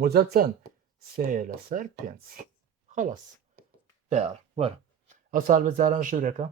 موجب چەند 3/5 خلاص دیار وەرە ئەو سالبە جاران ژوورەکە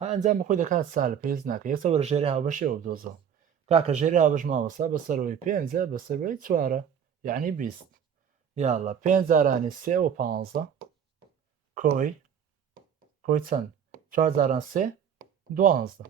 ئەنجام بەخۆی دەکات سالب پێویست ناکە یەسە وەرە ژێری هاوبەشەوە بدۆزەوە کاکە ژێری هاوبەش مامۆستا بەسەرەوەی 5 بەسەرەوەی 4 یعنی 20 یاڵە 5 جارانی 3 و 15 کۆی چەند 4 جاران 3 12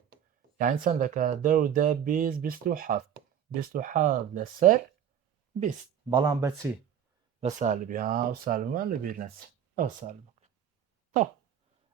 یعنی چەند دەکات 10 20 27 لەسەر 20 بەڵام بەچی بە سالبی ئەو سالبمان لەبیر نەچی ئەو سالب تا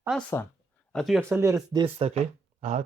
ئاسان ئەتو یەکسەر لێرە دێستەکەی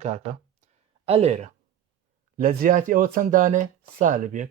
کاکە ئە لێرە لە جیاتی ئەوە چەنددانێ سالبێک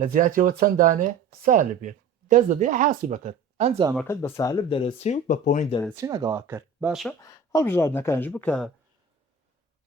لە جیاتیەوە چەنددانێ سالبێک دەست دەدێ حاسی بکەت ئەنجامەکەت بە سالب دەرەچی و بە پۆین دەرەچی نەگەوا کرد باشە هەڵبژاردنەکانش بکە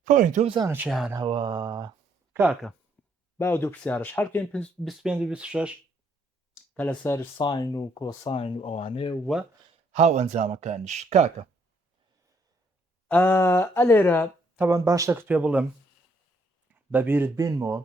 پۆینت و بزانە چیانەوە کاکە باو دوو پرسیارش هەرکەین 25 و 26 کە لەسەر ساین و کۆساین و ئەوانێ وە هاو ئەنجامەکانش کاکە ئە لێرە تەبەن باش دەکت پێ بڵم بەبیرت بینمەوە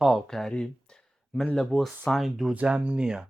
تاوکاری من لە بۆ ساین دووجام نییە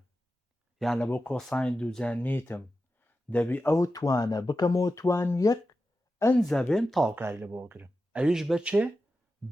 یان لە بۆ کۆساین دووجان نیتم دەبی ئەو توانە بکەمەوە توان یەک ئەنجا بێم تاوکاری لە بۆگرم ئەویش بەچێ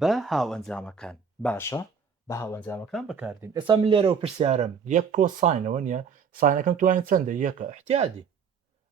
بە هاو ئەنجامەکان باشە بە هاو ئەنجامەکان بەکاردین ئێستا من لێرەوە پرسیارم یەک کۆساینەوە نییە ساینەکەم توانین چەندە یەکە احتیادی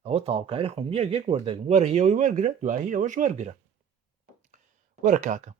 ئەوە تاوکاری خۆم یەک وەردەگرم وەرە هیەوەی وەرگرە دوایی ئەوەش وەرگرە وەرە کاکە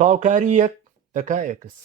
تاوکاری یەک دەکا ئێکس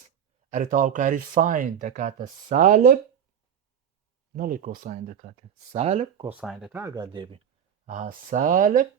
ئەرە تاوکاری ساین دەکاتە سالب نەڵی کۆساین دەکاتێ سالب کۆساین دەکا ئەگەر دێبی سالب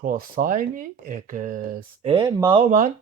کۆساینی ئێکس ماوەمان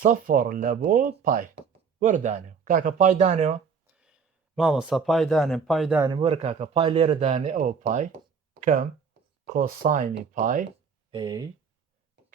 0 لە بۆ پای وەردانێ کاکە پای دانێەوە مامۆستا پای دانێ وەرە کاکە پای لێرە دانێ ئەوە پای کەم کۆساینی پای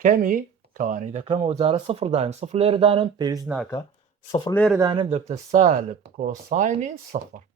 کەمی کەوانی دەکەمەوە جارە 0 دانێم 0 لێرە دانم پێویست ناکە 0 لێرە دانم دەبتە سالب کۆساینی 0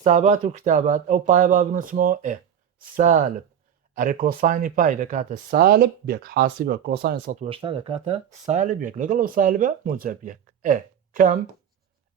حسابات و کتابات ئەو پایە با بنووسمەوە سالب ئەرێ کۆساینی پای دەکاتە سالب بێک حاسی بە کۆساین 180 دەکاتە سالب یەک لەگەڵ ئەو سالبە موجب یەک کەم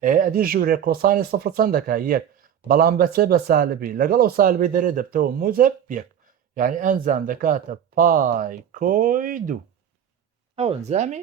ئەدی ژوورێ کۆسانی 0 چەند دەکات یەک بەڵام بەچێ بە سالبی لەگەڵ ئەو سالبی دەرێ دەبتەوە موجب یەک یعنی ئەنجام دەکاتە پای کۆی دوو ئەو ئەنجامی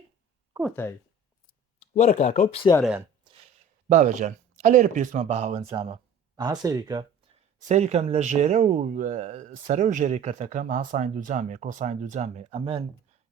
کۆتایی وەرە کاکە و پرسیارەیان بابەجان ئەلێرە پێویستمان بە هاو ئەنجامە سەیریکەم لە ژێرە و سەرە و ژێری کەرتەکەم ساین دووجامێ کۆساین دووجامێ ئەمن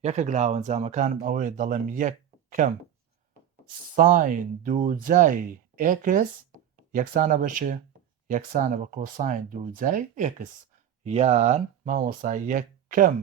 یەکێک لە هاوەنجامەکانم ئەوەیە دەڵێم یەکەم ساین دووجای ئێکس یەکسانە بەچێ یەکسانە بە کۆساین دووجای ئێکس یان مامۆستا یەکەم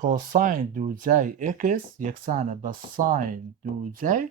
کۆساین دووجای ئێکس یەکسانە بە ساین دووجای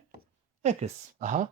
ئێکس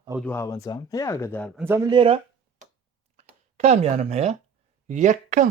ئەو دوو هاوەنجام هەیە ئاگدار ئەنجام لێرە کامیانم هەیە یەکەم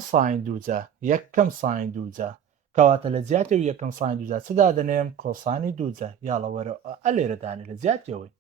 ساین دووجا کەواتە لە جیاتی و یەکەم ساین دووجا چدا دەنێم کۆسانی دووجا یاڵە وەرە لێرە دانی لە جیاتیەوەی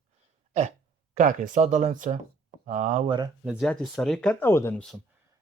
کاکێ سا دەڵێن چە وەرە لە جیاتی سەرەی کات ئەوە دەنووسم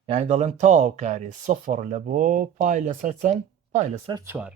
یعنی دەڵێن تەواوکاری سفر لە بۆ پای لەسەر چەند پای لەسەر 4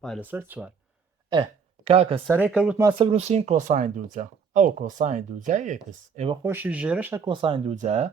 پای لەسەر 4 کاکە سەرەی کەوتمان چ بنووسین کۆساین دووجە ئەو کۆساین دووجای ئێکس ئێوە خۆشی ژێرەشە کۆساین دووجایە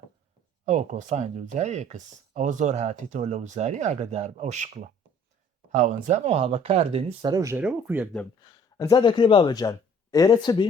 ئەو کۆساین دووجای ئێکس ئەوە زۆر هاتیتەوە لە وزاری ئاگدار ئەو شکڵە هاوەنجامەوە ها بەکاردێنی سەرە و ژێرە وەکو یەک دەبن ئەجا دەکرێت بابەجان ئێرە چبی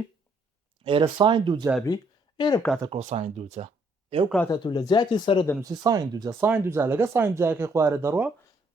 ئێرە ساین دووجابی ئێرە بکاتە کۆساین دووجە ئێو کاتە تو لە جیاتی سەر دەنووسی ساین دووجە ساین دووجا لەگە ساین جاکە خوارە دەڕوە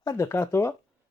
هەر دەکاتەوە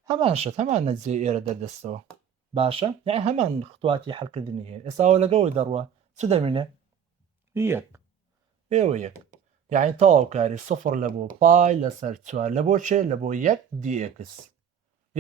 هەمان شت هەمان نەجێ ئێرە دەردەستەوە باشە یعنی هەمان خطواتی حەلکردنی هەیە ئێستاوە لەگەڵی دەڕوە چ دەمێنێ یەک ئێوە یەک یعنی تەواوکاری سفر لە بۆ پای لەسەر 4 لە بۆ چێ لە بۆ یەک دیX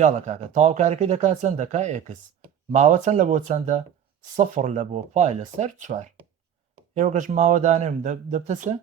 یاڵە کاکە تەواوکارەکەی دەکات چەند دەکا ئێکس ماوە چەند لە بۆ چەندە سفر لە بۆ پای لەسەر 4 ئێوە گەشت ماوەدانێم دەبتەچە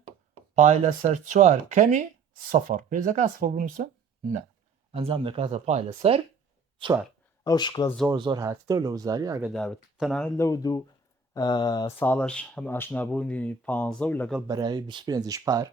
پای لەسەر 4 کەمی سفر پێزەکە سفر بنووسە نە ئەنجام دەکاتە پای لەسەر 4 ئەو شکڵە زۆر زۆر هاتیتەوە لە وزاری ئاگدارێت تەنانەت لەو دوو ساڵش هەم ئاشنابوونی 15 و لەگەڵ بەرایی 25 پار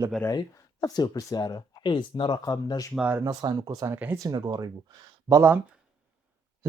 لە بەرایی نفسی و پرسیارە هیچ نەڕقم نەژمار نەسان و کۆسانەکە هیچی نەگۆڕی بوو بەڵام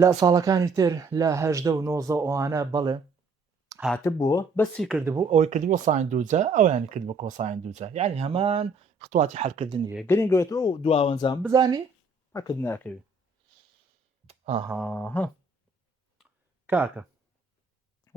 لە ساڵەکانی تر لە هەژدە و نۆزە ئەوانە بەڵێ هاتە بووە بەسی کردبوو ئەوەی کردبوو ساین دووجە ئەویانی کرد بە کۆساین دووجە یعنی هەمان خطواتی حەلکردنیە گرنگوێت و دواوەنجام بزانی ئەکرد ناکەوی ئاها کاکە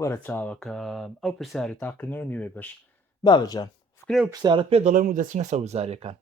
وەرە چاوەکەم ئەو پرسیاری تاقیکردنەوە نیوێ بەش بابەجان فکرێ و پرسیارەت پێ دەڵێم و دەچینە سەوزاریەکان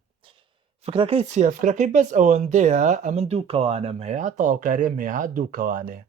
فکرەکەی چییە فکرەکەی بەس ئەوەندەیە ئەمن دوو کەوانم هەیە تاواکارێم هەیە دوو کەوانەیە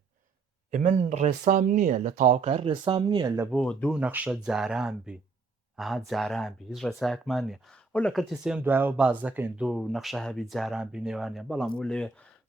من ڕێسام نییە لە تاواکار ڕێسام نییە لە بۆ دوو نەخشە جاران بی جاران بی هیچ ڕێسایەکمان نییە ئەو لە کەتی سێم دوایەوە باز دەکەین دوو نەخشە هەبی جاران بی نێوانە بەڵام و لێ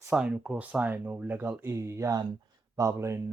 ساین و کۆساین و لەگەڵ یان با بڵێن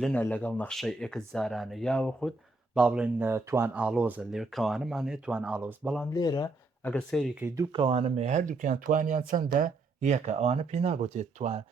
لنە لەگەڵ نەخشەی ئێکس جارانە یاوە خودت با بڵێن توان ئالۆزە لێ کەوانەمانێ توان ئالۆز بەڵام لێرە ئەگەر سێریکەی دوو کەوانەمێ هەردووکیان توانیان چەندە یەکە ئەوانە پێ ناگوتێت توان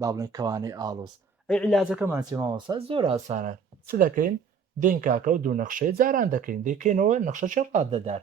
با بڵێن کەوانەی ئالۆز ئەی عیلاجەکەمان چی مامۆستا زۆر ئاسانە چ دەکەین دین کاکە و دوو نەخشەی جاران دەکەین دەکەینەوە نەخشەچە ڕاددەدار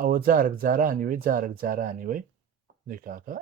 ئەوە جارێک جارانی وی جارێک جارانی وی دەکاتە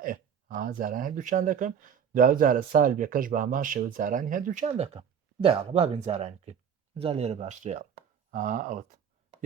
جاران هەردووچان دەکەم دو جارە سال بێکەش بامان شێوە جارانی هەردووچان دەکەم داڵە بابین جارانی کرد جا لێرە باشتیاڵ ئەوت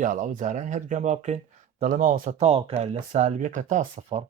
یاڵ ئەو جارانی هەردووکەم با بکەین دەڵێ ماوەسە تاواکار لە سالبیەکە تا سفر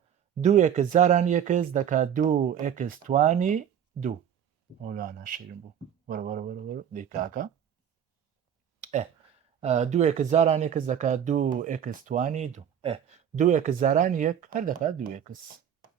دوو ئێکس جارانی یەکس دەکات دوو ئێکس توانی دوو ئەولانا شیرم بوو وەرە دیکاکە دوو ئێکس جاران یەکس دەکات دوو ئێکس توانی دوو دوو ئێکس جارانی یەک هەر دەکات دوو ئێکس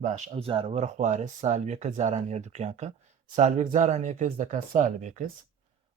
باش ئەو جارە وەرە خوارێ سالبیەکە جارانی هەردووکیانکە سالبێک جاران یەکس دەکات سالبێکس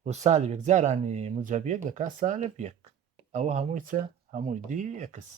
و سالبێک جارانی موجەبیەک دەکات سالب یەک ئەوە هەمووی چە هەمووی دی ئێکس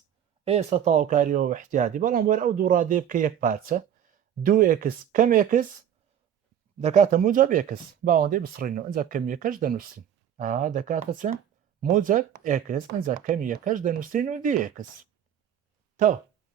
ئێستا تاواکاریەوە احتیاتی بەڵام وەرە ئەو دوو ڕادێ بکە یەک پارچە دوو ئێکس کەم ئێکس دەکاتە موجەب ئێکس باوەندەی بسڕینەوە ئەنجا کەم یەکەش دەنووسین دەکاتە چە موجەب ئێکس ئەنجا کەمی یەکەش دەنووسین و دی ئێکس تەو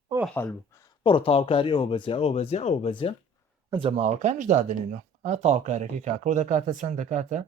ئەوە حەل بوو بڕۆ تاواکاری ئەوە بەجێ ئەوە بەجێ ئەوە بەجێ ئەنجا ماوەکانش دادنینەوە تاواکارێکی کاکەەوە دەکاتە چەند دەکاتە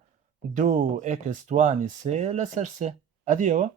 دوو ئێکس توانی سێ لەسەر سێ ئەدیەوە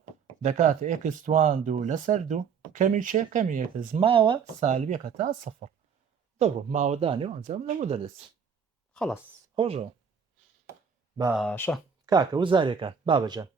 دەکاتە ئێکس توان دوو لەسەر دوو کەمی چێ کەمی یەکس ماوە سالبیەکە تا سەفر دەبڕۆ ماوەدانی و ئەنجام نەبوو دەدەچ خەڵاس خۆشەوە باشە کاکە وزارێکان بابەجان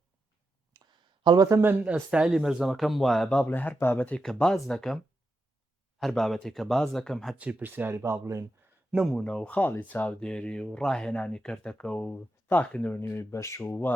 هەڵبەتە من ئەستایلی مەرزەمەکەم وایە با بڵێن هەر بابەتێک کە باز دەکەم هەر بابەتێک کە باز دەکەم هەرچی پرسیاری با بڵێن نمونە و خاڵی چاودێری و ڕاهێنانی کردەکە و تاکنەوەنیوەی بەش و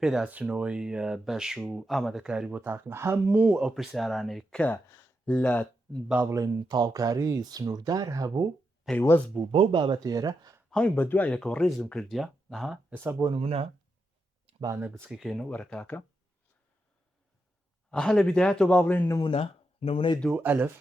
پێداچنەوەی بەش و ئامادەکاری بۆ تاکن هەموو ئەو پرسیارانەی کە لە با بڵێن تاوکاری سنووردار هەبوو پەیوەست بوو بەو بابەتێرە هەمی بە دوایەکەەوە ڕێزم کردیە ئێستا بۆ نمونە بانە بچکەکەین و وەرەکاکە لە بیدایەتەوە با بڵێن نمونەی دوو ئەلف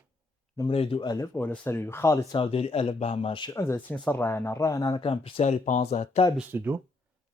نمونەی دوو ئەلف ئەو لەسەری خاڵی چاودێری ئەلف باماشی ئەنجا چین سەر ڕایەنانەکان پرسیاری 15 تا 22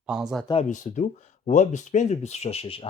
15 تا 22 و 25 و 26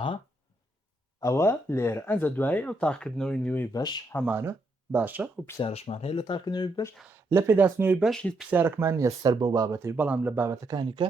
ئەوە لێرە ئەنجە دوایی ئەو تاقیکردنەوەی نیوەی بەش هەمانە باشە و پرسیارشمان هەیە لە تاقیکردنەوەی بەش لە پێداچنەوەی بەش هیچ پرسیارێکمان نییە سەر بەو بابەتەی بەڵام لە بابەتەکانی کە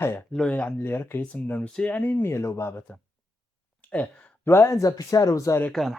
هەیە لۆ یان لێرە کە هیچم نەنووسی ینی نییە لەو بابەتە دوای ئەنجا پرسیارە وزارەکان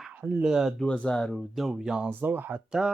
لە 2011 حتا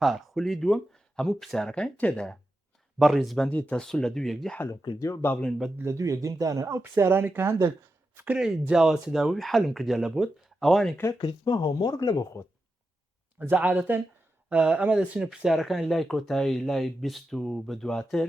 پار خولی دووەم هەموو پرسیارەکانی تێدایە بە ڕیزبەندی تەسوول لە دوو یەکدی حەلم کردیەوە با بڵێن لە دوو یەکدیمدانە ئەو پرسیارانی کە هەندێک فکرەی جیاوازداوی حەلم کردیا لە بۆت ئەوانی کە کردمە هۆمۆرگ لە بۆ خۆت جا عادەتەن ئەمە دەچینە پرسیارەکانی لای کۆتایی لای 20 و بە دواتر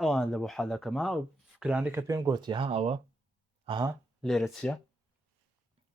ئەوان لە بۆ حەلەکەما ئەو فکرانی کە پێم گوتی ها ئەوە لێرە چییە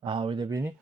ئاوی دەبینی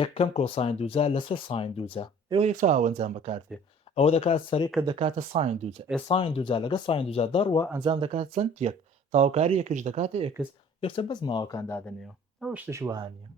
یەکەم کۆساین دووجا لەسەر ساین دووجا ئێوە یەک ئەوەنجام بەکارتێ ئەوە دەکات سەری کە دەکاتە ساین دووجا ساین دووجا لەگە ساین دووجا دەڕوە ئەنجام دەکات چەند یەک تاوکاری یەکش دەکاتە ئێکس یەکسە بەس ماوەکان دادنێەوە ئەوە شتش وهانیە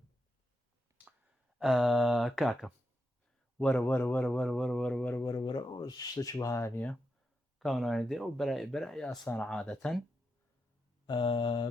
کاکە وەرە شتش وهانیە کاونانی دێ ئەو بەرای ئاسانە عادەتەن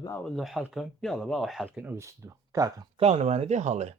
باوە لە حەڵکەم یاڵە باوە حەلکن ئەو دو کاکە کام لەمانە دێ هەڵێ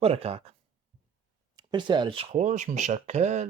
وەرە کاکە پرسیارێک خۆش مشەکل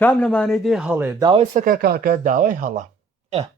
کام لەمانەی دێ هەڵێ داوای سەکە کاکە داوای هەڵە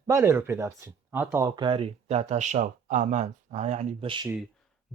با لێرە پێدا بچین تاواکاری داتا شاو ئامان یعنی بەشی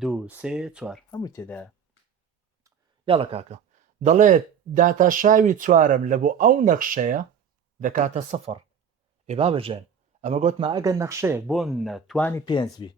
2 3 4 هەموو تێدایە یاڵە کاکە دەڵێت داتا شاوی چوارم لە بۆ ئەو نەخشەیە دەکاتە سفر ئێبا بەجێن ئەمە گوتمە ئەگەر نەخشەیەک بۆ توانی پێنجبی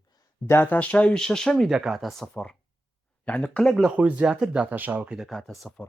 داتا شاوی شەشەمی دەکاتە سفر یعنی قلق لە خۆی زیاتر داتا شاوەکەی دەکاتە سفر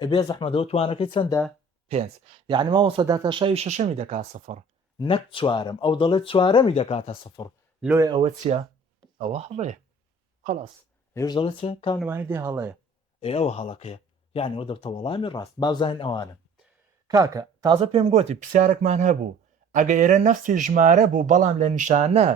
ئەبێ زەحمەدەوە توانەکەی چەندە 5 یعنی ماوەسە داتا شاوی شەشەمی دەکات سفر نەک چوارم ئەو دەڵێت چوارەمی دەکاتە سفر لۆی ئەوە چییە ئەوە هەڵێ خلاص هێش دەڵێت چێ کام نمانی دێ هەڵەیە ئەوە هەڵەکەیە یعنی ئەوە دەبتە وەڵامی ڕاست بازانین ئەوانە کاکە تازە پێم گوتی پرسیارێکمان هەبوو ئەگە ئێرە نەفسی ژمارە بوو بەڵام لە نیشانە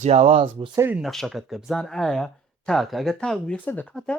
جیاواز بوو سەری نەخشەکەت کە بزان ئایا تاکە ئەگە تاک بوو یەکسەر دەکاتە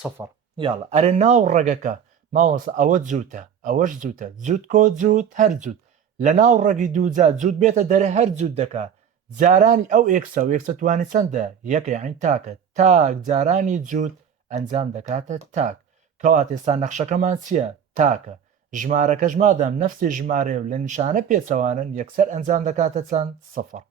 سفر یاڵە ئەرێ ناو ڕێگەکە ماوەسە ئەوە جووتە ئەوەش جووتە جووت کۆ جووت هەر جووت لە ناو ڕێگی دووجا جووت بێتە دەرە هەر جووت دەکات جارانی ئەو ئێکسە و یەکسە توانی چەندە یەکە یعنی تاکە تاک جارانی جووت ئەنجام دەکاتە تاک کەوات ئێستا نەخشەکەمان چییە تاکە ژمارەکەش مادەم نەفسی ژمارە و لە نیشانە پێچەوانن یەکسەر ئەنجام دەکاتە چەند سفر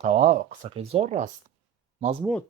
تەواو قسەکەی زۆر ڕاست مەزبوط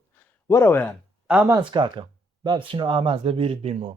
وەرەوەیان ئامانز کاکە با بچینەوە ئامانز بەبیرت بینەوە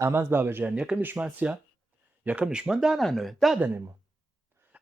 ئامانز بابەجیان یەکەمیشمان چییە یەکەمیشمان دانانەوێت دادەنێمەوە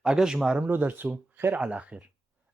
ئەگە ژمارم لۆ دەرچوو خێر عەلاخێر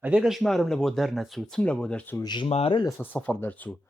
ئەدێگە ژمارم لە بۆ دەرنەچوو چم لە بۆ دەرچوو ژمارە لەسەر سفر دەرچوو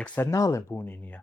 یەکسەر ناڵێن بوونی نییە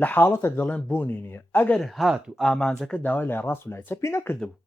لە حاڵەتێک دەڵێن بوونی نییە ئەگەر هات و ئامانجەکە داوای لای ڕاست و لای چەپی نەکردبوو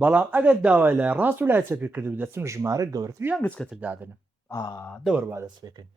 بەڵام ئەگەر داوای لای ڕاست و لای چەپی کردبوو دەچم ژمارە گەورەتر یان گچکەتر دادنم دەوەربا دەست بێکن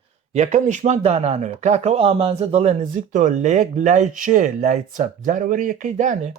یەکەمیشمان دانانەوە کاکە و ئامانجە دەڵێ نزیک تۆ لە یەک لای چێ لای چەپ جارەوەری یەکەی دانێ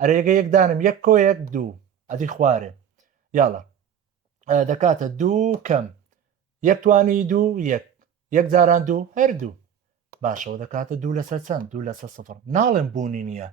ئەرێگە یەک دانم یەک کۆ یەک دوو ئەدی خوارێ یاڵە دەکاتە دوو کەم یەک توانی دوو یەک جاران دوو هەردوو باشەوە دەکاتە دوو لەسەر چەند دوو لەسەر سفر ناڵێن بوونی نییە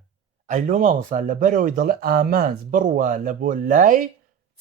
ئەی لۆ مامۆستا لەبەرەوەی دەڵێ ئامانز بڕوە لە بۆ لای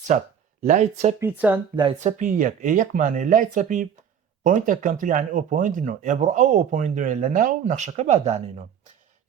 چەپ لای چەپی چەند لای چەپی یەک یەکمانێ لای چەپی پوینتە کەمتر یعنی ئەو پوینت ئێبڕ ئەو پوینتێ لە ناو نەخشەکە بادانینەوە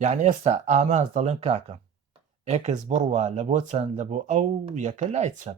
یعنی ئێستا ئامانز دەڵێن کاکە ئێکس بڕوە لە بۆ چەند لە بۆ ئەو یەکە لای چەپ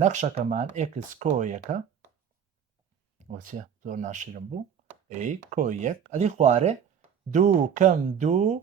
نەخشەکەمان ئێکس کۆ یەکە وەچە زۆر ناشرم بوو کۆ یەک ئەدی خوارێ دوو کەم دوو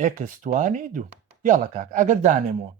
ئێکس توانی دوو یاڵە کاک ئەگەر دانێمەوە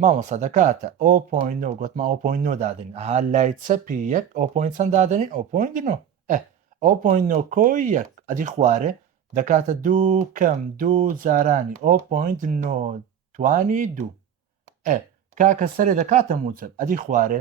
مامۆستا دەکاتە ئەو پوینت گوتمە ئەو پوینت دادن ئەها لای چەپی یەک ئەو پوینت چەند دادنین ئەو پوینت ئەو پوینت کۆ یەک ئەدی خوارێ دەکاتە دوو کەم دوو جارانی ئەو پوینت توانی دوو کاکە سەرێ دەکاتە موجب ئەدی خوارێ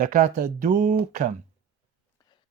دەکاتە دوو کەم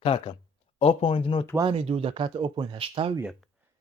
کاکەم ئەو پوینت توانی دوو دەکاتە ئەو پوینت هەشتا و یەک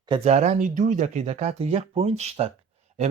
کە جارانی دوو دەکەی دەکاتە یەک پوینت شتەک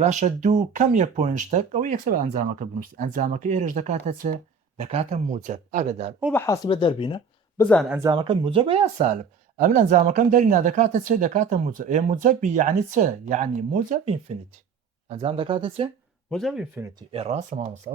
باشە دوو کەم یەک پوینت شتێک ئەو یەکسە بە ئەنجامەکە بنووسی ئەنجامەکە ئێرش دەکاتە چێ دەکاتە موجب ئاگدار ئەو بە حاسبە دەربینە بزان ئەنجامەکە موجبە یا سالب ئەم ئەنجامەکەم دەرینا دەکاتە چێ دەکاتە موجب موجبی یعنی چێ یعنی موجب ئینفینیتی ئەنجام دەکاتە چێ موجب ئینفینیتی ڕاستە مامۆستا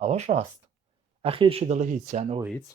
ئەوەش ڕاست ئەخیرشی دەڵێ هیچیان ئەوە هیچ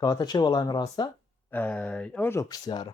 کەواتە چێ وەڵامی ڕاستە ئەوە زۆر پرسیارە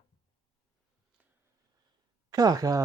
کاکە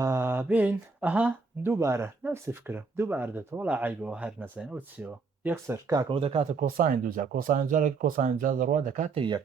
بین ئەها دووبارە نفسی فکرە دووبار دێتەوە وەڵا عیبەوە هەر نەزانین ئەو چیەوە یەکسەر کاکەەوە دەکاتە کۆساین دووجا کۆساین جارێک کۆساین جا دەڕوا دەکاتە یەک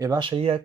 ئێ باشە یەک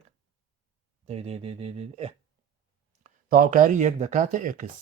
تاوکاری یەک دەکاتە ئێکس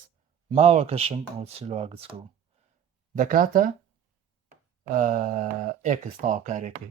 ماوەکەشم ئەو چلواگچکەوە دەکاتە ئێکس تاوکارێکی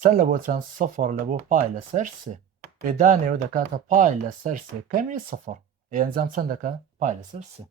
چەند لە بۆ چەند سفر لە بۆ پای لەسەر سێ پێدانێەوە دەکاتە پای لەسەر سێ کەمی سفر ئەنجام چەند دەکە پای لەسەر سێ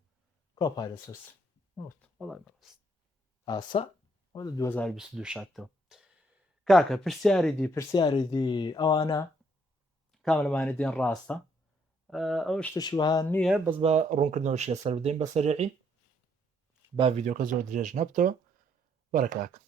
کۆ پای لەسەر سێ ئاسا 2022 شاتەوە کاکە پرسیاری دی ئەوانە کاملمانی دێن ڕاستە ئەو شتشی وها نییە بەس بە ڕوونکردنەوەش لەسەر بدەین بە سەرعی با ڤیددیۆکە زۆر درێژ نەبتەوە وەرە کاکە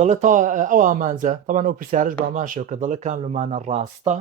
دەڵێت تا ئەو ئامانجە تەمان ئەو پرسیارش باماشەوە کە دەڵێت کاملمانە ڕاستە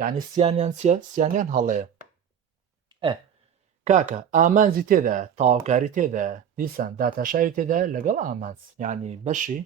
یعنی سییانیان چیە سییانیان هەڵەیە کاکە ئامانجی تێدا تاواکاری تێدا دیسان داتاشاوی تێدا لەگەڵ ئامانج یعنی بەشی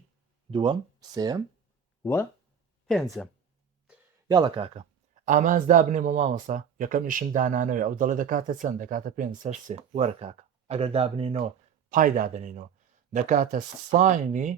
دووەم سێم وە پێنجەم یاڵە کاکە ئامانج دابنێمە مامەسا یەکەم ئیشم دانانەوەی ئەو دەڵێ دەکاتە چەند دەکاتە پێ سەر سێ وەرە کاکە ئەگەر دابنینەوە پای دادنینەوە دەکاتە ساینی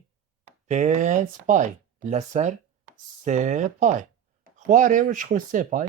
پێنج پای لەسەر سێ پای خوارێوەش خۆی سێ پای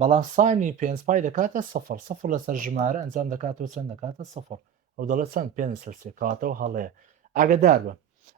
بەڵام ساینی پێنج پای دەکاتە سفر سفر لەسەر ژمارە ئەنجام دەکاتەوە چەند دەکاتە سفر ئەو دەڵێت چەند پێنج سەر سێ کاتەوە هەڵەیە ئاگدار بە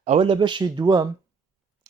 ئەوە لە بەشی دووەم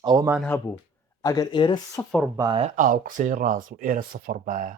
ئەوەمان هەبوو ئەگەر ئێرە سفر باە ئاو قسەی ڕاست و ئێرە سفر باە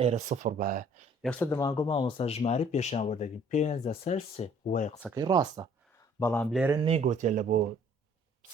ئێرە سفر باە یەکسەر دەمانگۆ مامۆستا ژماری پێشیان وەردەگین پێنج سەر سێ وەیە قسەکەی ڕاستە بەڵام لێرە نەیگوتێ لە بۆ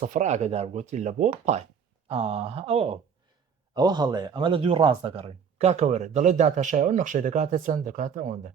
سفر ئاگدار گوتی لە بۆ پای ئەوە هەڵەیە ئەمە لە دوو ڕاست دەگەڕین کاکەوەرە دەڵێت داتاشای ئەو نەخشەی دەکاتە چەند دەکاتە ئەوەندە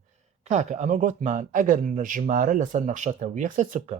کاکە ئەمە گوتمان ئەگەر ژمارە لەسەر نەخشەتەوە یەکسەر چ بکە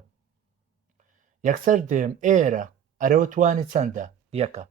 یەکسەر دێم ئێرە ئەرەوە توانی چەندە یەکە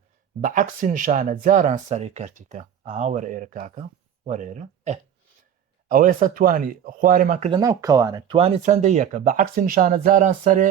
بە عەکسی نیشانە جاران سەری کەرتیکە وەرە ئێرە کاکە وەرێرە ئەوە ئێستا توانی خوارێماکردە ناو کەوانە توانی چەندە یەکە بە عەکسی نیشانە جاران سەرێ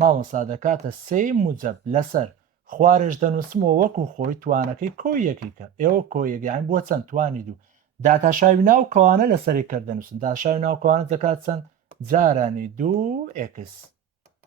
ماوەسا دەکاتە سێ موجب لەسەر خوارش دەنووسمەوە وەکو خۆی توانەکەی کۆی یەکیکە ئێوە کۆیەکیان بۆ چەند توانی دوو داتاشاوی ناو کەوانە لەسەری کردنووسن داشاوی ناو کەوانە دەکات چەند جارانی دوو ئێکس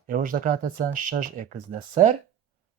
ئێوەش دەکاتە چەند 6 ئێکس لەسەر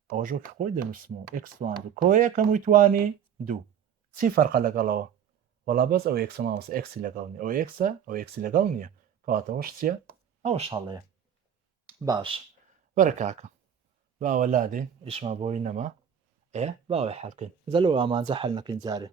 ئەوەژ وەک خۆی دەنووسمەوە ئێکسوان دوو کۆیەکەم وی توانی دوو چی فەرقە لەگەڵەوە وەڵا بەس ئەو یەکسە ماوەس ئێکسی لەگەڵ نیە ئەو یەکسە ئەو یەکسی لەگەڵ نییە کەواتەوەش چییە ئەوە شاڵەیە باش وەرە کاکە باوە لادێ ئیشما بۆی نەما باوەی حەڵکەین زەلەوە ئامانجە حەل نەکەین جارێ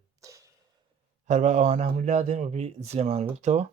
هەربا ئەوانە هەموو لادێن وبی زێمان ببتەوە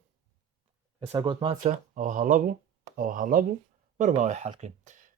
ئێستا گوتمان چە ئەوە هەڵە بوو ئەوە هەڵە بوو وەرە باوەی حەڵکەین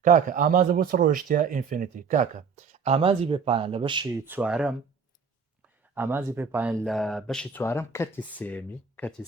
کاکە ئامازە بۆ چ ڕۆژتیە ئینفینیتی کاکە ئامازی بێپایان لە بەشی چوارەم ئامازی پێپایان لە بەشی چوارەم کەتی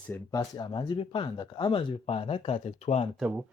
سێمی باسی ئامانجی بێپایان دەکە ئامانجی بێپایانە کاتێک توانتە بوو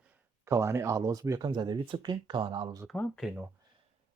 کەوانەی ئالۆز بوو یەکەم زادەوی چ بکەین کەوانە ئالۆزەکەمان بکەینەوە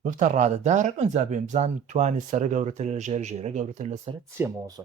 بفتە ڕادەدارە ئەنجا بێ بزان توانی سەرە گەورەتر لە ژێر ژێرە گەورەتر لەسەر چیە مۆزە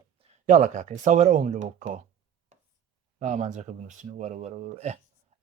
یاڵە کاکەی ساوەرە ئەوم لەوە بکەوە ئامانجەکە بنووسین وەرە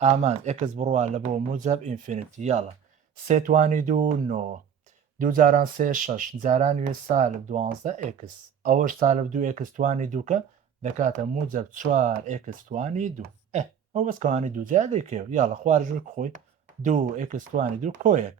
ئامان ئێکس بڕوا لە بۆ موجب ئینفینیتی یاڵە سێ توانی دوو نۆ دوو جاران سێ شەش جاران وێ سالب 12 ئێکس ئەوەش سالب دوو ئێکس توانی دووکە دەکاتە موجب 4 ئێکس توانی دوو ئەو بەسکەوانی دوو جا دەکەوە یاڵە خوارژوو خۆی دوو ئێکس توانی دوو کۆیەک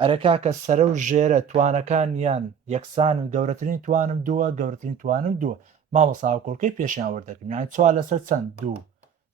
ئەرەکاکە سەرە و ژێرە توانەکان یان یەکسانن گەورەترین توانم دووە گەورەترین توانم دووە ماوەساوە کۆڵکەی پێشیان وەردەکەم یان 4 لەسەر چەند دوو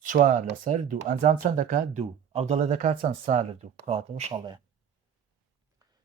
4 لەسەر دوو ئەنجام چەند دەکات دوو ئەو دەڵێ دەکات چەند سالب دوو کەواتەوە شەڵەیە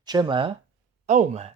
چێمە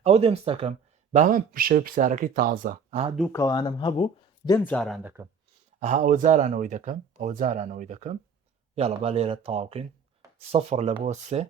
ئەو دێمستەکەم بامان پشێ پرسیارەکەی تازە دوو کەوانم هەبوو دێم جاران دەکەم ئەوە جارانەوەی دەکەم ئەوە جارانەوەی دەکەم یاڵە با لێرە تاوکەین سفر لە بۆ سێ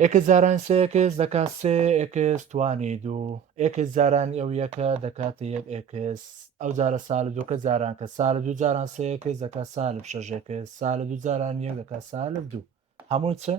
ئێکس جاران سێ ئێکس دەکات سێ ئێکس توانی دوو ئێکس جارانی ئەو یەکە دەکاتە یەک ئێکس ئەو جارە سالب دووکە جاران کە سالب دوو جاران سێ ئێکس دەکات سالب شەژێکس سالب دوو جاران یەک دەکات سالب دوو هەموو چە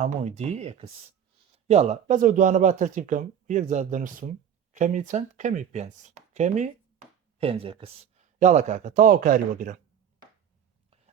هەمووی دی ئێکس یاڵە بەزە دوانە با تەرتیب بکەم یەک جار دەنووسم کەمی چەند کەمی پێنج کەمی پێنجێکس یاڵە کاکە تەواوکاری وەگرە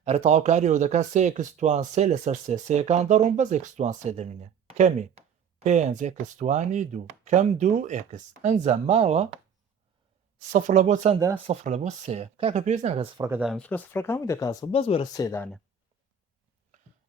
ئەرە تەواوکاریەوە دەکات سێ ئێکس توان سێ لەسەر سێ سێەکان دەڕۆم بەس ئێکس توان سێ دەمینێ کەمی پێنج ئێکس توانی دوو کەم دوو ئێکس ئەنجام ماوە سفر لە بۆ چەندە سفر لە بۆ سێ کاکە پێویست ناکە سفرەکە دایم چکە سفرەکەمی دەکات بەس وەرە سێدانێ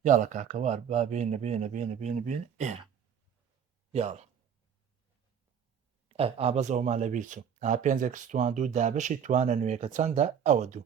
یاڵە کاکە وار با بێنە ئێرە یاڵە ئابەزەوەمان لە بیر چوو پێنجێک توان دوو دابشی توانە نوێەکە چەندە ئەوە دوو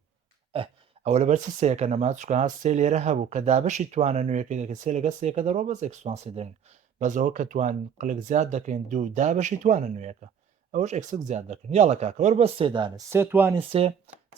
ئەوە لەبەر سەیەکە نەما چکە سێ لێرە هەبوو کە دابشی توانە نوێەکە دەکە سێ لەگە سێکە دەڕۆ بەس ئەکسوانسی دەن بەزەوە کە توان قلک زیاد دەکەین دوو دابشی توانە نوێەکە ئەوش ئەکسک زیاد دەکەن یاڵە کاکە وەر بە سێدانە سێ توانی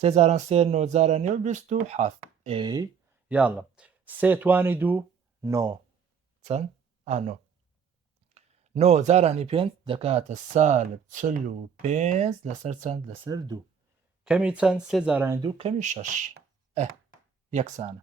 سێزاران سێ نۆزاران نێ بیست و حەفت یاڵە سێ توانی دوو نۆ چەند ئانۆ نۆ زارانی پێنج دەکاتە سالب چل و پێنج لەسەر چەند لەسەر دوو کەمی چەند سێ زارانی دوو کەمی شەش یەکسانە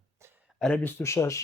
ئەرە 26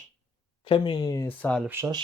کەمی سالب شەش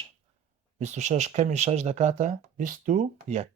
26 کەمی شەش دەکاتە 21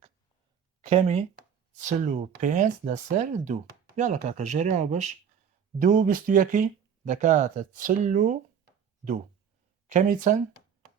کەمی چل و پێنج لەسەر دوو یاڵە کاکە ژێریاوە بەش دوو 21 دەکاتە چل و دوو کەمی چەند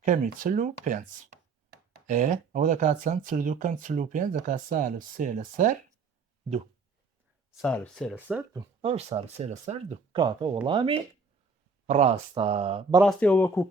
کەمی چل و پێنج ئەوە دەکات چەند چل دوو کەم چل و پێنج دەکات سالب سێ لەسەر دوو سالب سێ لەسەر دوو ئەو سالب سێ لەسەر دوو کاتە وەڵامی ڕاستە بەڕاستی ئەوە وەکو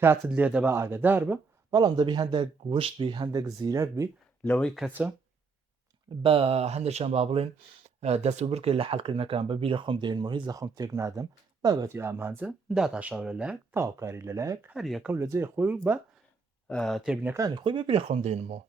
کاتت لێ دەبا ئاگدار بە بەڵام دەبی هەندێک وشت بی هەندێک زیرەک بی لەوەی کەچە بە هەندێکیان با بڵێن دەست و برکە لە حەلکردنەکان بە بیرە خۆم دێن مهیز لە خۆم تێک نادەم بابەتی ئامانجە داتاشاو لەلایەک تاوکاری لەلایەک هەر یەکە لە جێ خۆی بە تێبینەکانی خۆی بەبیرە خۆم دێنمەوە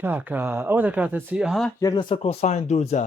کاکە ئەوە دەکاتە چی یەک لەسەر کۆساین دووجا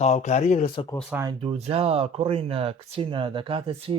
تاوکاری یەک لەسەر کۆساین دووجا کوڕینە کچینە دەکاتە چی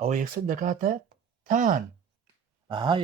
ئەوە یەکسەر دەکاتە تان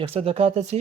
یەکسەر دەکاتە چی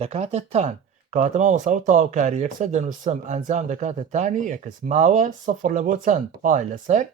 دەکاتە تان کاتەما وەسا و تاوکاری یەکسەر دەنووسم ئەنجام دەکاتە تانی ئەکس ماوە سفر لە بۆ چەند پای لەسەر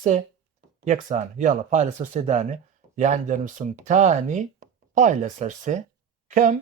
سێ یەکسان یاڵە پای لەسەر سێدانێ یان دەنووسم تانی پای لەسەر سێ کەم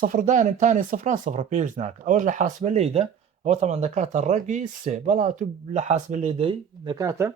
سفردانم تانی سفران سفر پێش ناکە ئەوەش لە حاسبە لێیدا ئەوە تەمان دەکاتە ڕەگی سێ بەڵام تو لە حاسبە لێدەی دەکاتە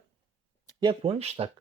یەک پوین شتێک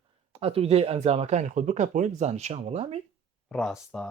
ئەتو دێ ئەنجامەکانی خۆت بکە پۆی بزانانی چیان وەڵامی ڕاستە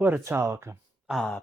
وەرە چاوەکەم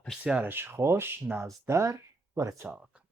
پرسیارێکی خۆش نازدار وەرە چاوەکەم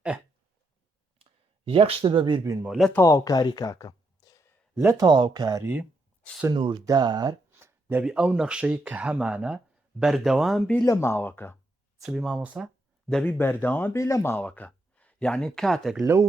یەک شتە بەبیر بینمەوە لە تەواوکاری کاکە لە تەواوکاری سنووردار دەبی ئەو نەخشەی کە هەمانە بەردەوام بی لە ماوەکە چبی مامۆسا دەبی بەردەوام بی لە ماوەکە یعنی کاتێک لەو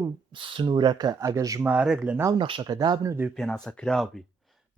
سنوورەکە ئەگەر ژمارەك لە ناو نەخشەکە دابن و دەبی پێناسە کراوبی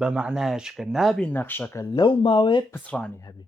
بە معنایەکە نابی نەخشەکە لەو ماوەیە پسڕانی هەبی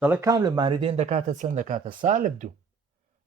دەڵێ کام لە ماریدێن دەکاتە چەند دەکاتە سالب دوو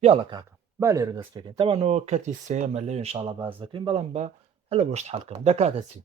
یاڵە کاکە با لێرە دەست پێکەین تەمانەوە کەتی سێمە لەوێ ئینشاڵڵا باز دەکەین بەڵام بە هەلە بۆشت حەڵکەم دەکاتە چی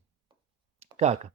کاکە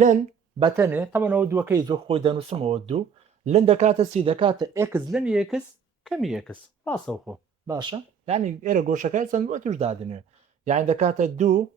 لەن بەتەنێ تەمەنەوە دووەکەی زۆ خۆی دەنووسمەوە دوو لەن دەکاتە چی دەکاتە ئێکس لەن یەکس کەمی یەکس باسەو خۆ باشە یعنی ئێرە گۆشەکە چەند وە توش دادنێ یعنی دەکاتە دوو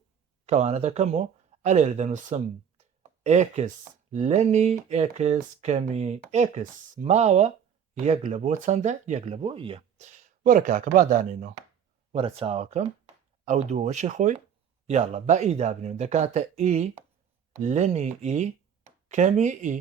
کەوانە دەکەمەوە ئەلێرە دەنووسم ئێکس لەنی ئێکس کەمی ئێکس ماوە یەک لە بۆ چەندە یەک لە بۆ یە وەرە کاکە بادانێنەوە وەرە چاوەکەم ئەو دووەچی خۆی یاڵە با ئی دابنێن دەکاتە ئی لەنی ئی کەمی ئی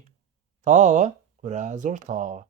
تاوە کورا زۆر تاوە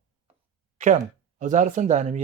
کەم ئەو زارە چەندانم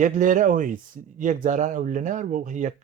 یەک لێرە ئەو هیچ یەک جاران ئەو لەنار بۆ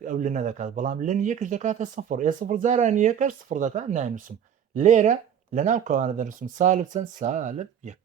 ئەو لە دەکات بەڵام لەن یەکش دەکاتە سفر سفر جارانی یەکەش سفر دەکات نانووسم لێرە لە ناو کەوانە دەنووسم سالب چەند سالب یەک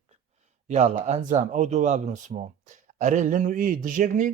یاڵە ئەنجام ئەو دووە بنووسمەوە ئەرێ لەن و ئی دژێک نین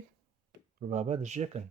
بابە دژێکن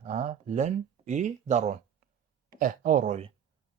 لەن ئی دەڕۆن ئەو ڕۆی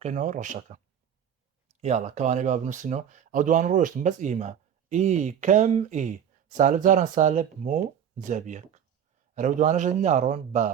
کەنەوە ڕەشەکە یاڵە کەوانەی با بنووسینەوە ئەو دوان ڕۆشتم بەس ئیمە ئی کەم ئی سالب جاران سالب مو جەبیەک ئەرە دوانەژە ناڕۆن بە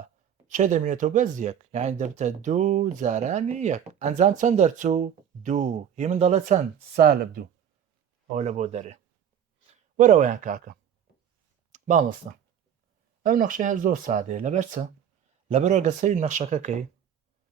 چێ دەمێنێتەوە بەز یەک یانی دەبتە دوو جارانی یەک ئەنجام چەند دەرچوو دوو هی من دەڵێت چەند سالب دوو ئەو لە بۆ دەرێ وەرەوەیان کاکە مامۆستا ئەو نەخشەی هەر زۆر سادەیە لەبەر چە لەبەرەوە گەسەری نەخشەکەکەی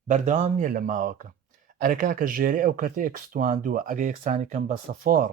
بەردەوام نییە لە ماوەکە ئەرە کاکە ژێری ئەو کەرتە ئەکستوان دووە ئەگە یەکسانی کەم بە سەفۆر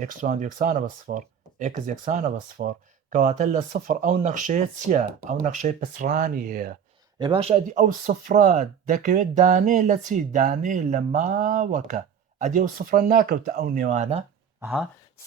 ئەکسوان یەکسانە بە سفۆر ئێکس یەکسانە بە سفۆر کەواتە لە سفر ئەو نەخشەیە چییە ئەو نەخشەی پسرانی هەیە ئێ باش ئەدی ئەو سفرە دەکەوێت دانێ لە چی دانێ لە ماوەکە ئەدی ئەو سفرە ناکەوتە ئەو نێوانە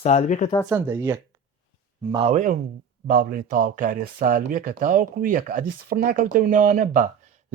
سالبێکە تا چەندە یەک ماوەی ئەو بابلین تاوکاریە سالبیەکە تاوەکو یەکە ئەدی سفر ناکەوتە و نێوانە بە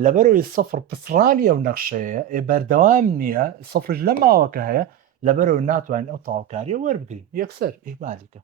لەبەرەوەی سفر پسرانی ئەو نەخشەیە بەردەوام نییە سفرش لە ماوەکە هەیە لەبەرەوە ناتوانین ئەو تاوکاریە وەربگرین یەکسەر ئیمالیکە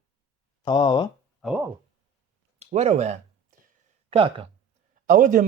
تەواوە ئەوە وەرەوەیان کاکە ئەوە دێ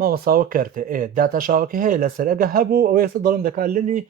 مامەساوە کەرتە داتەشاوەکە هەیە لەسەر ئەگە هەبوو ئەو ێستا دەڵم دەکات لنی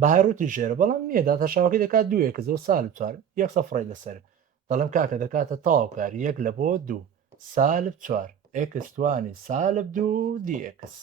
بەهاروتی ژێرە بەڵام نییە داتەشاوەکەی دەکات دووەکە زۆر سال چوار یەک سەفڕی لەسەر دەڵم کاکە دەکاتە تاواوکاری یەک لە بۆ دوو سالب چوار ئێکس توانی سالب دوو دیئکس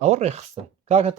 ئەوە ڕێخستم کاکە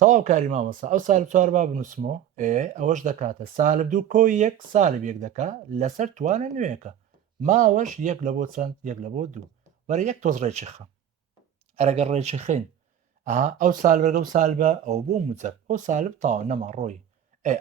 تەواوکاری مامەسا ئەو سالب چوار با بنووسمەوە ئەوەش دەکاتە سالب دوو کۆی یەک سالب یەک دەکات لەسەر توانە نوێەکە ماوەش یەک لە بۆ چەند یەک لە بۆ دوو وەرە یەک تۆز ڕێکی خە ئەرەگە ڕێکی خین ئەو سالبەرگە و سالبە ئەو بۆ موچەک ئەو سالب تاوە نەما ڕۆی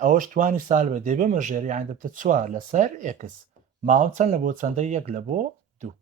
ئەوەش توانی سالبە دەبێمە ژێری یان دەبتە چوار لەسەر ئێکس ماوە چەند لە بۆ چەندە یەک لە بۆ دوو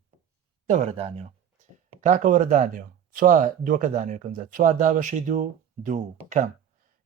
دەوەردانیەوە کاکە وەردانیەوە دووەکە دانیەکەمزە چوار دابەشی دوو کەم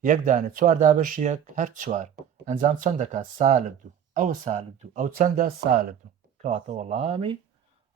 یەک دانێت چوار دابەشی یەک هەر چوار ئەنجام چەند دەکات سالب دوو ئەوە سالب دوو ئەو چەندە سالب دوو کەواتە وەڵامی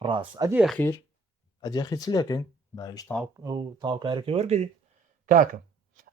ڕاست ئەدیەخی چ لەکەین باش تاوکارەکەی وەرگری کاکەم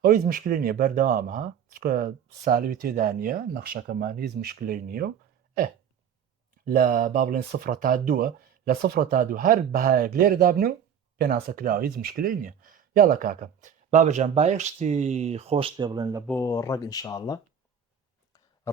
ئەو هیچ مشکلی نییە بەردەوامە چکە سالوی تێدا نیە نەخشەکەمان هیچ مشکلەی نییە و لە با بڵێن سفرە تا دووە لە سفرە تا دوو هەر بەهایەک لێرە دابنە و پێناسەکراوە هیچ مشکلەی نییە یاڵە کاکە بابەجان بایەشتی خۆش پێ بڵێن لە بۆ ڕەگ ئینشاءڵڵە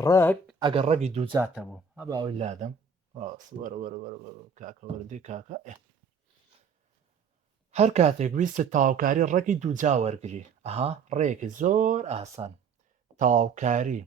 ڕەگ ئەگەر ڕەگی دووجاتە بوو باوی لادەم کاکە وەردی کاکە هەر کاتێک ویستە تاواوکاری ڕەگی دووجا وەرگری ڕێیەکی زۆر ئاسان تاواوکاری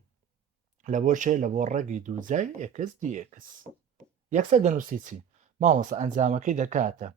لە بۆ چێ لە بۆ ڕەگی دووجای ئێکس دیئکس یەکسەر دەنووسی چی مامۆستا ئەنجامەکەی دەکاتە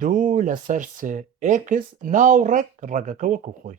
دوو لەسەر سێ ئێکس ناوڕەک ڕەگەکە وەکو خۆی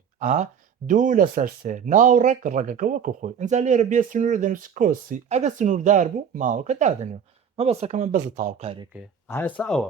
دوو لەسەر سێ ناوڕەک ڕەگەکە وەکو خۆی ئەنجا لێرە بێ سنوورە دەنووسی کۆسی ئەگە سنووردار بوو ماوەکە دادەنێ مەبەستەکەمە بەزە تاواوکارێکەیە هەستا ئەوە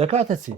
دەکاتە چی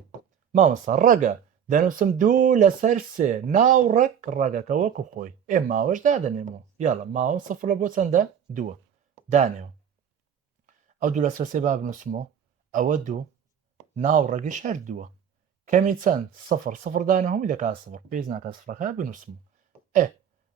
مامەستا ڕەگە دەنووسم دوو لەسەر سێ ناوڕەک ڕەگەکە وەکو خۆی ماوەش دادەنێمەوە یاڵە ماوە سەفر لە بۆ چەندە دووە دانێەوە ئەو دوو لەسەر سێ با بنووسمەوە ئەوە دوو ناوڕەگەش هەر دووە کەمی چەند سفر دانە هەمووی دەکات سفر پێیز ناکات سفرەکە بنووسم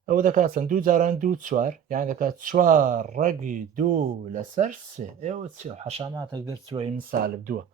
ئەوە دەکات چەند دوو جاران دوو چوار یان دەکات چوار ڕەگی دوو لەسەر سێ ئێوە چی حەشاماتێک دەرچووی من سالب دووە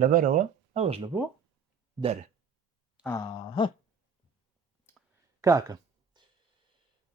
لەبەرەوە ئەوەش لە بۆ دەرێ کاکە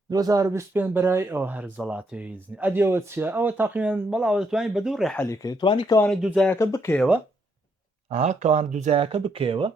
2025 بەرای ئەوە هەر زەڵاتەیە هیزنی ئەدیەوە چیە ئەوە تاقییان بەڵاو دەتوانانی بە دوو ڕێ حەلیکەی توانی کەوانەی دووجایەکە بکەوە کەوان دووجایەکە بکەوە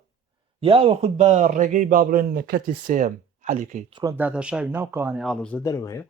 یا وەخود بە ڕێگەی با بڵێن کەتی سێم حەلیکەی چکۆن داتاشاوی ناوکەوانی ئاڵوزە دەرەوە هەیە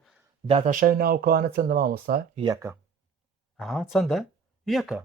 داتاشاوی ناوکەوانە چەندە مامۆستا یەکە چەندە یەکە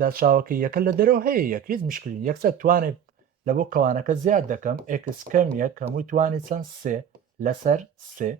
داچاوەکە یەکە لە دەرەوە هەیە یەک هیچ مشکلی یەکسەر توانێت لە بۆ کەوانەکە زیاد دەکەم ئێکس کەم یەک هەمووی توانی چەند سێ لەسەر سێ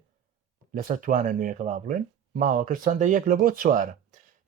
لەسەر توانە نوێیەکە با بڵێن ماوەکرد چەندە یەک لە بۆ چوارە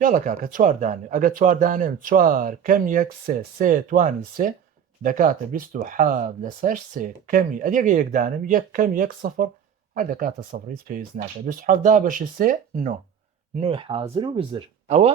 یاڵە کاکە چواردانێ ئەگە چواردانێم چوار کەم یەک سێ توانی سێ دەکاتە 27 لەسەر سێ کەمی ئەدیگە یەکدانم یەک کەم یەک سفر هەر دەکاتە سەفریت پێویست ناکە 27 بەشی سێ نۆی حازر و بزر ئەوە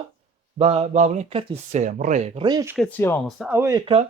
با بڵین کەتی سێم ڕێچکە چیە مامۆستا ئەوە یەکە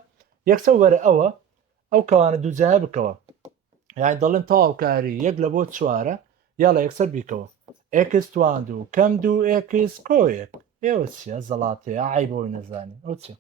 یەکسە وەرە ئەو کەوانە دووجایە بکەوە یان دەڵێن تاواوکاری یەک لە بۆ چوارە یاڵە یەکسەر بیکەوە ئێکس توان دوو کەم دوو ئێکس کۆیەک ئێوە چیە زەڵاتەیە عیبەوەی نەزانین ئەو چی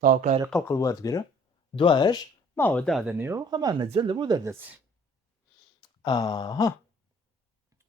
تاواوکاری قەوقڵ وەرگرە دوایش ماوە دادەنێەوە هەمان نەجل لە بۆ دەردەچی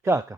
کاکە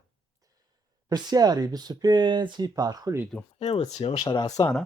پرسیاری 25 پارخولی دوو ئێوە چیەوە شەراسانە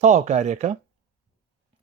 تاواوکاریەکە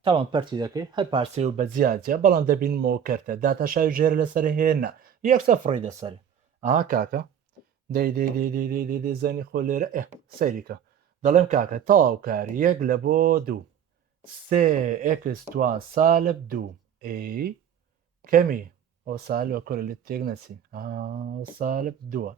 تاوان پەرتی دەکەی هەر پارسی و بەجیاجە بەڵام دەبینمەوە کەرتە داتاشاوی ژێر لەسەر هێنا یەکسە فڕی دەسەری کاکە دەی زەنی خۆ لێرە سەیریکە دەڵێم کاکە تاواوکاری یەک لە بۆ دوو سێ ئێکس توان سالب دوو کەمی ئەو سالوە کورە لێت تێک نەچین سالب دووە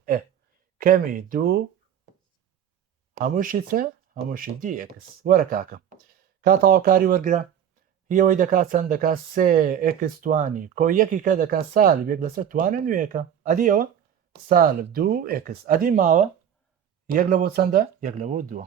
کەمی دوو هەمووشی چە هەمووشی دی ئێکس وەرە کاکە تاواوکاری وەرگرە هیەوەی دەکات چەند دەکات سێ ئێکس توانی کۆ یەکی کە دەکات سالب یەک لەسەر توانە نوێیەکە ئەدیەوە سالب دوو ئێکس ئەدی ماوە یەک لە بۆ چەندە یەک لە بۆ دووە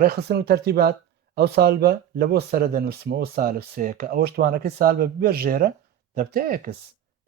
ڕێخستن و تەرتیبات ئەو سالبە لە بۆ سەرە دەنووسمەوە سالب سەیەکە ئەوەش توانەکەی سالبە ببێ ژێرە دەبتە ئێکس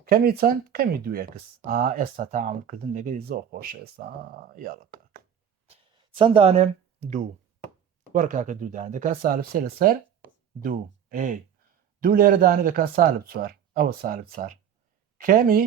کەمی چەند کەمی دوو ئێکس ئێستا تاعاملکردن لەگەری زۆر خۆش ئێستا یاڵە کاکە چەند دانێم 2 وەرکاکە 2 دانە دەکات سالب 3 لەسەر 2 2 لێرە دانێ دەکات سالب 4 ئەوە سالب 4 کەمی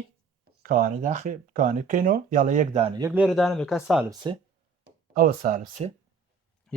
کەوانەی داخێ کەوانەی بکەینەوە یاڵە یەک دانێ یەک لێرە دانێ دەکات سالب 3 ئەوە سالب 3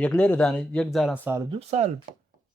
یەک لێرە دانێ یەک جاران سالب 2 سالب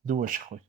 2 وەشی خۆی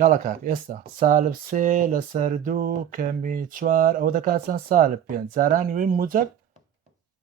یاڵە کاک ئێستا سالب 3 لەسەر 2 کەمی 4 ئەوە دەکات چەند سالب 5 جارانی وی موجب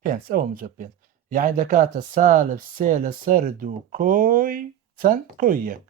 5 ئەوە موجب 5 یعنی دەکاتە سالب 3 لەسەر 2 کۆی چەند کۆی یەک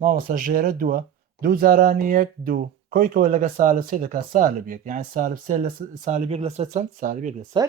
مامۆستا ژێرە 2 دوو جارانی یەک 2 کۆیکەوە لەگە سالب 3 دەکات سالب یەک یعنی سالب 3 سالب یەک لەسەر چەند سالب یەک لەسەر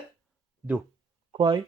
2 کۆی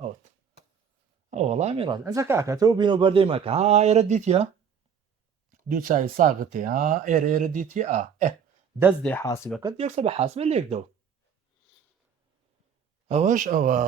ئەوت ئەو وەڵامی ڕاست ئەجا کاکەتەوە بینەوە بەردەی مەکە ها ئێرە دیتە دوو چاوی ساغت هەیە ها ئێرە دیتی دەست دێ حاسبەکەت یەکسە بە حاسبە لێک دەوت ئەوەش ئەوە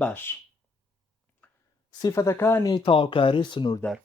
باش سیفەتەکانی تەواوکاری سنووردار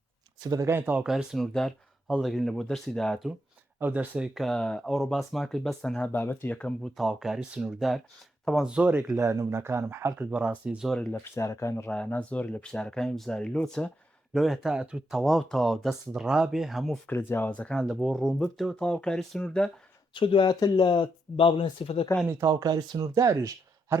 سیفەتەکانی تەواوکاری سنووردار هەڵدەگرینە بۆ دەرسی داهاتوو ئەو دەرسێک کە ئەوڕۆ باسمان کرد بەس تەنها بابەتی یەکەم بوو تەواوکاری سنووردار تەواو زۆرێک لە نمونەکانم حەڵکرد بەڕاستی زۆرێک لە پرسیارەکانی ڕایانە زۆر لە پرسیارەکانی وزاری لۆچە لەوەی هەتا ئەتوو تەواو دەستت ڕابێ هەموو فکرە جیاوازەکان لە بۆ ڕوون ببتەوە تەواوکاری سنووردار چۆ دوایەتر لە با بڵێن سیفەتەکانی تەواوکاری سنوورداریش هەر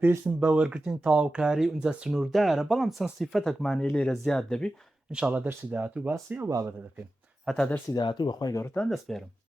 پێویستم بە وەرگرتنی تەواوکاری ئەوجا سنووردارە بەڵام چەند سیفەتێکمانێ لێرە زیاد دەبی ئینشاڵڵا دەرسی داهاتوو باسی ئەو بابەتە دەکەین هەتا دەرسی داهاتوو بەخوای گەورەتان دەسپێرم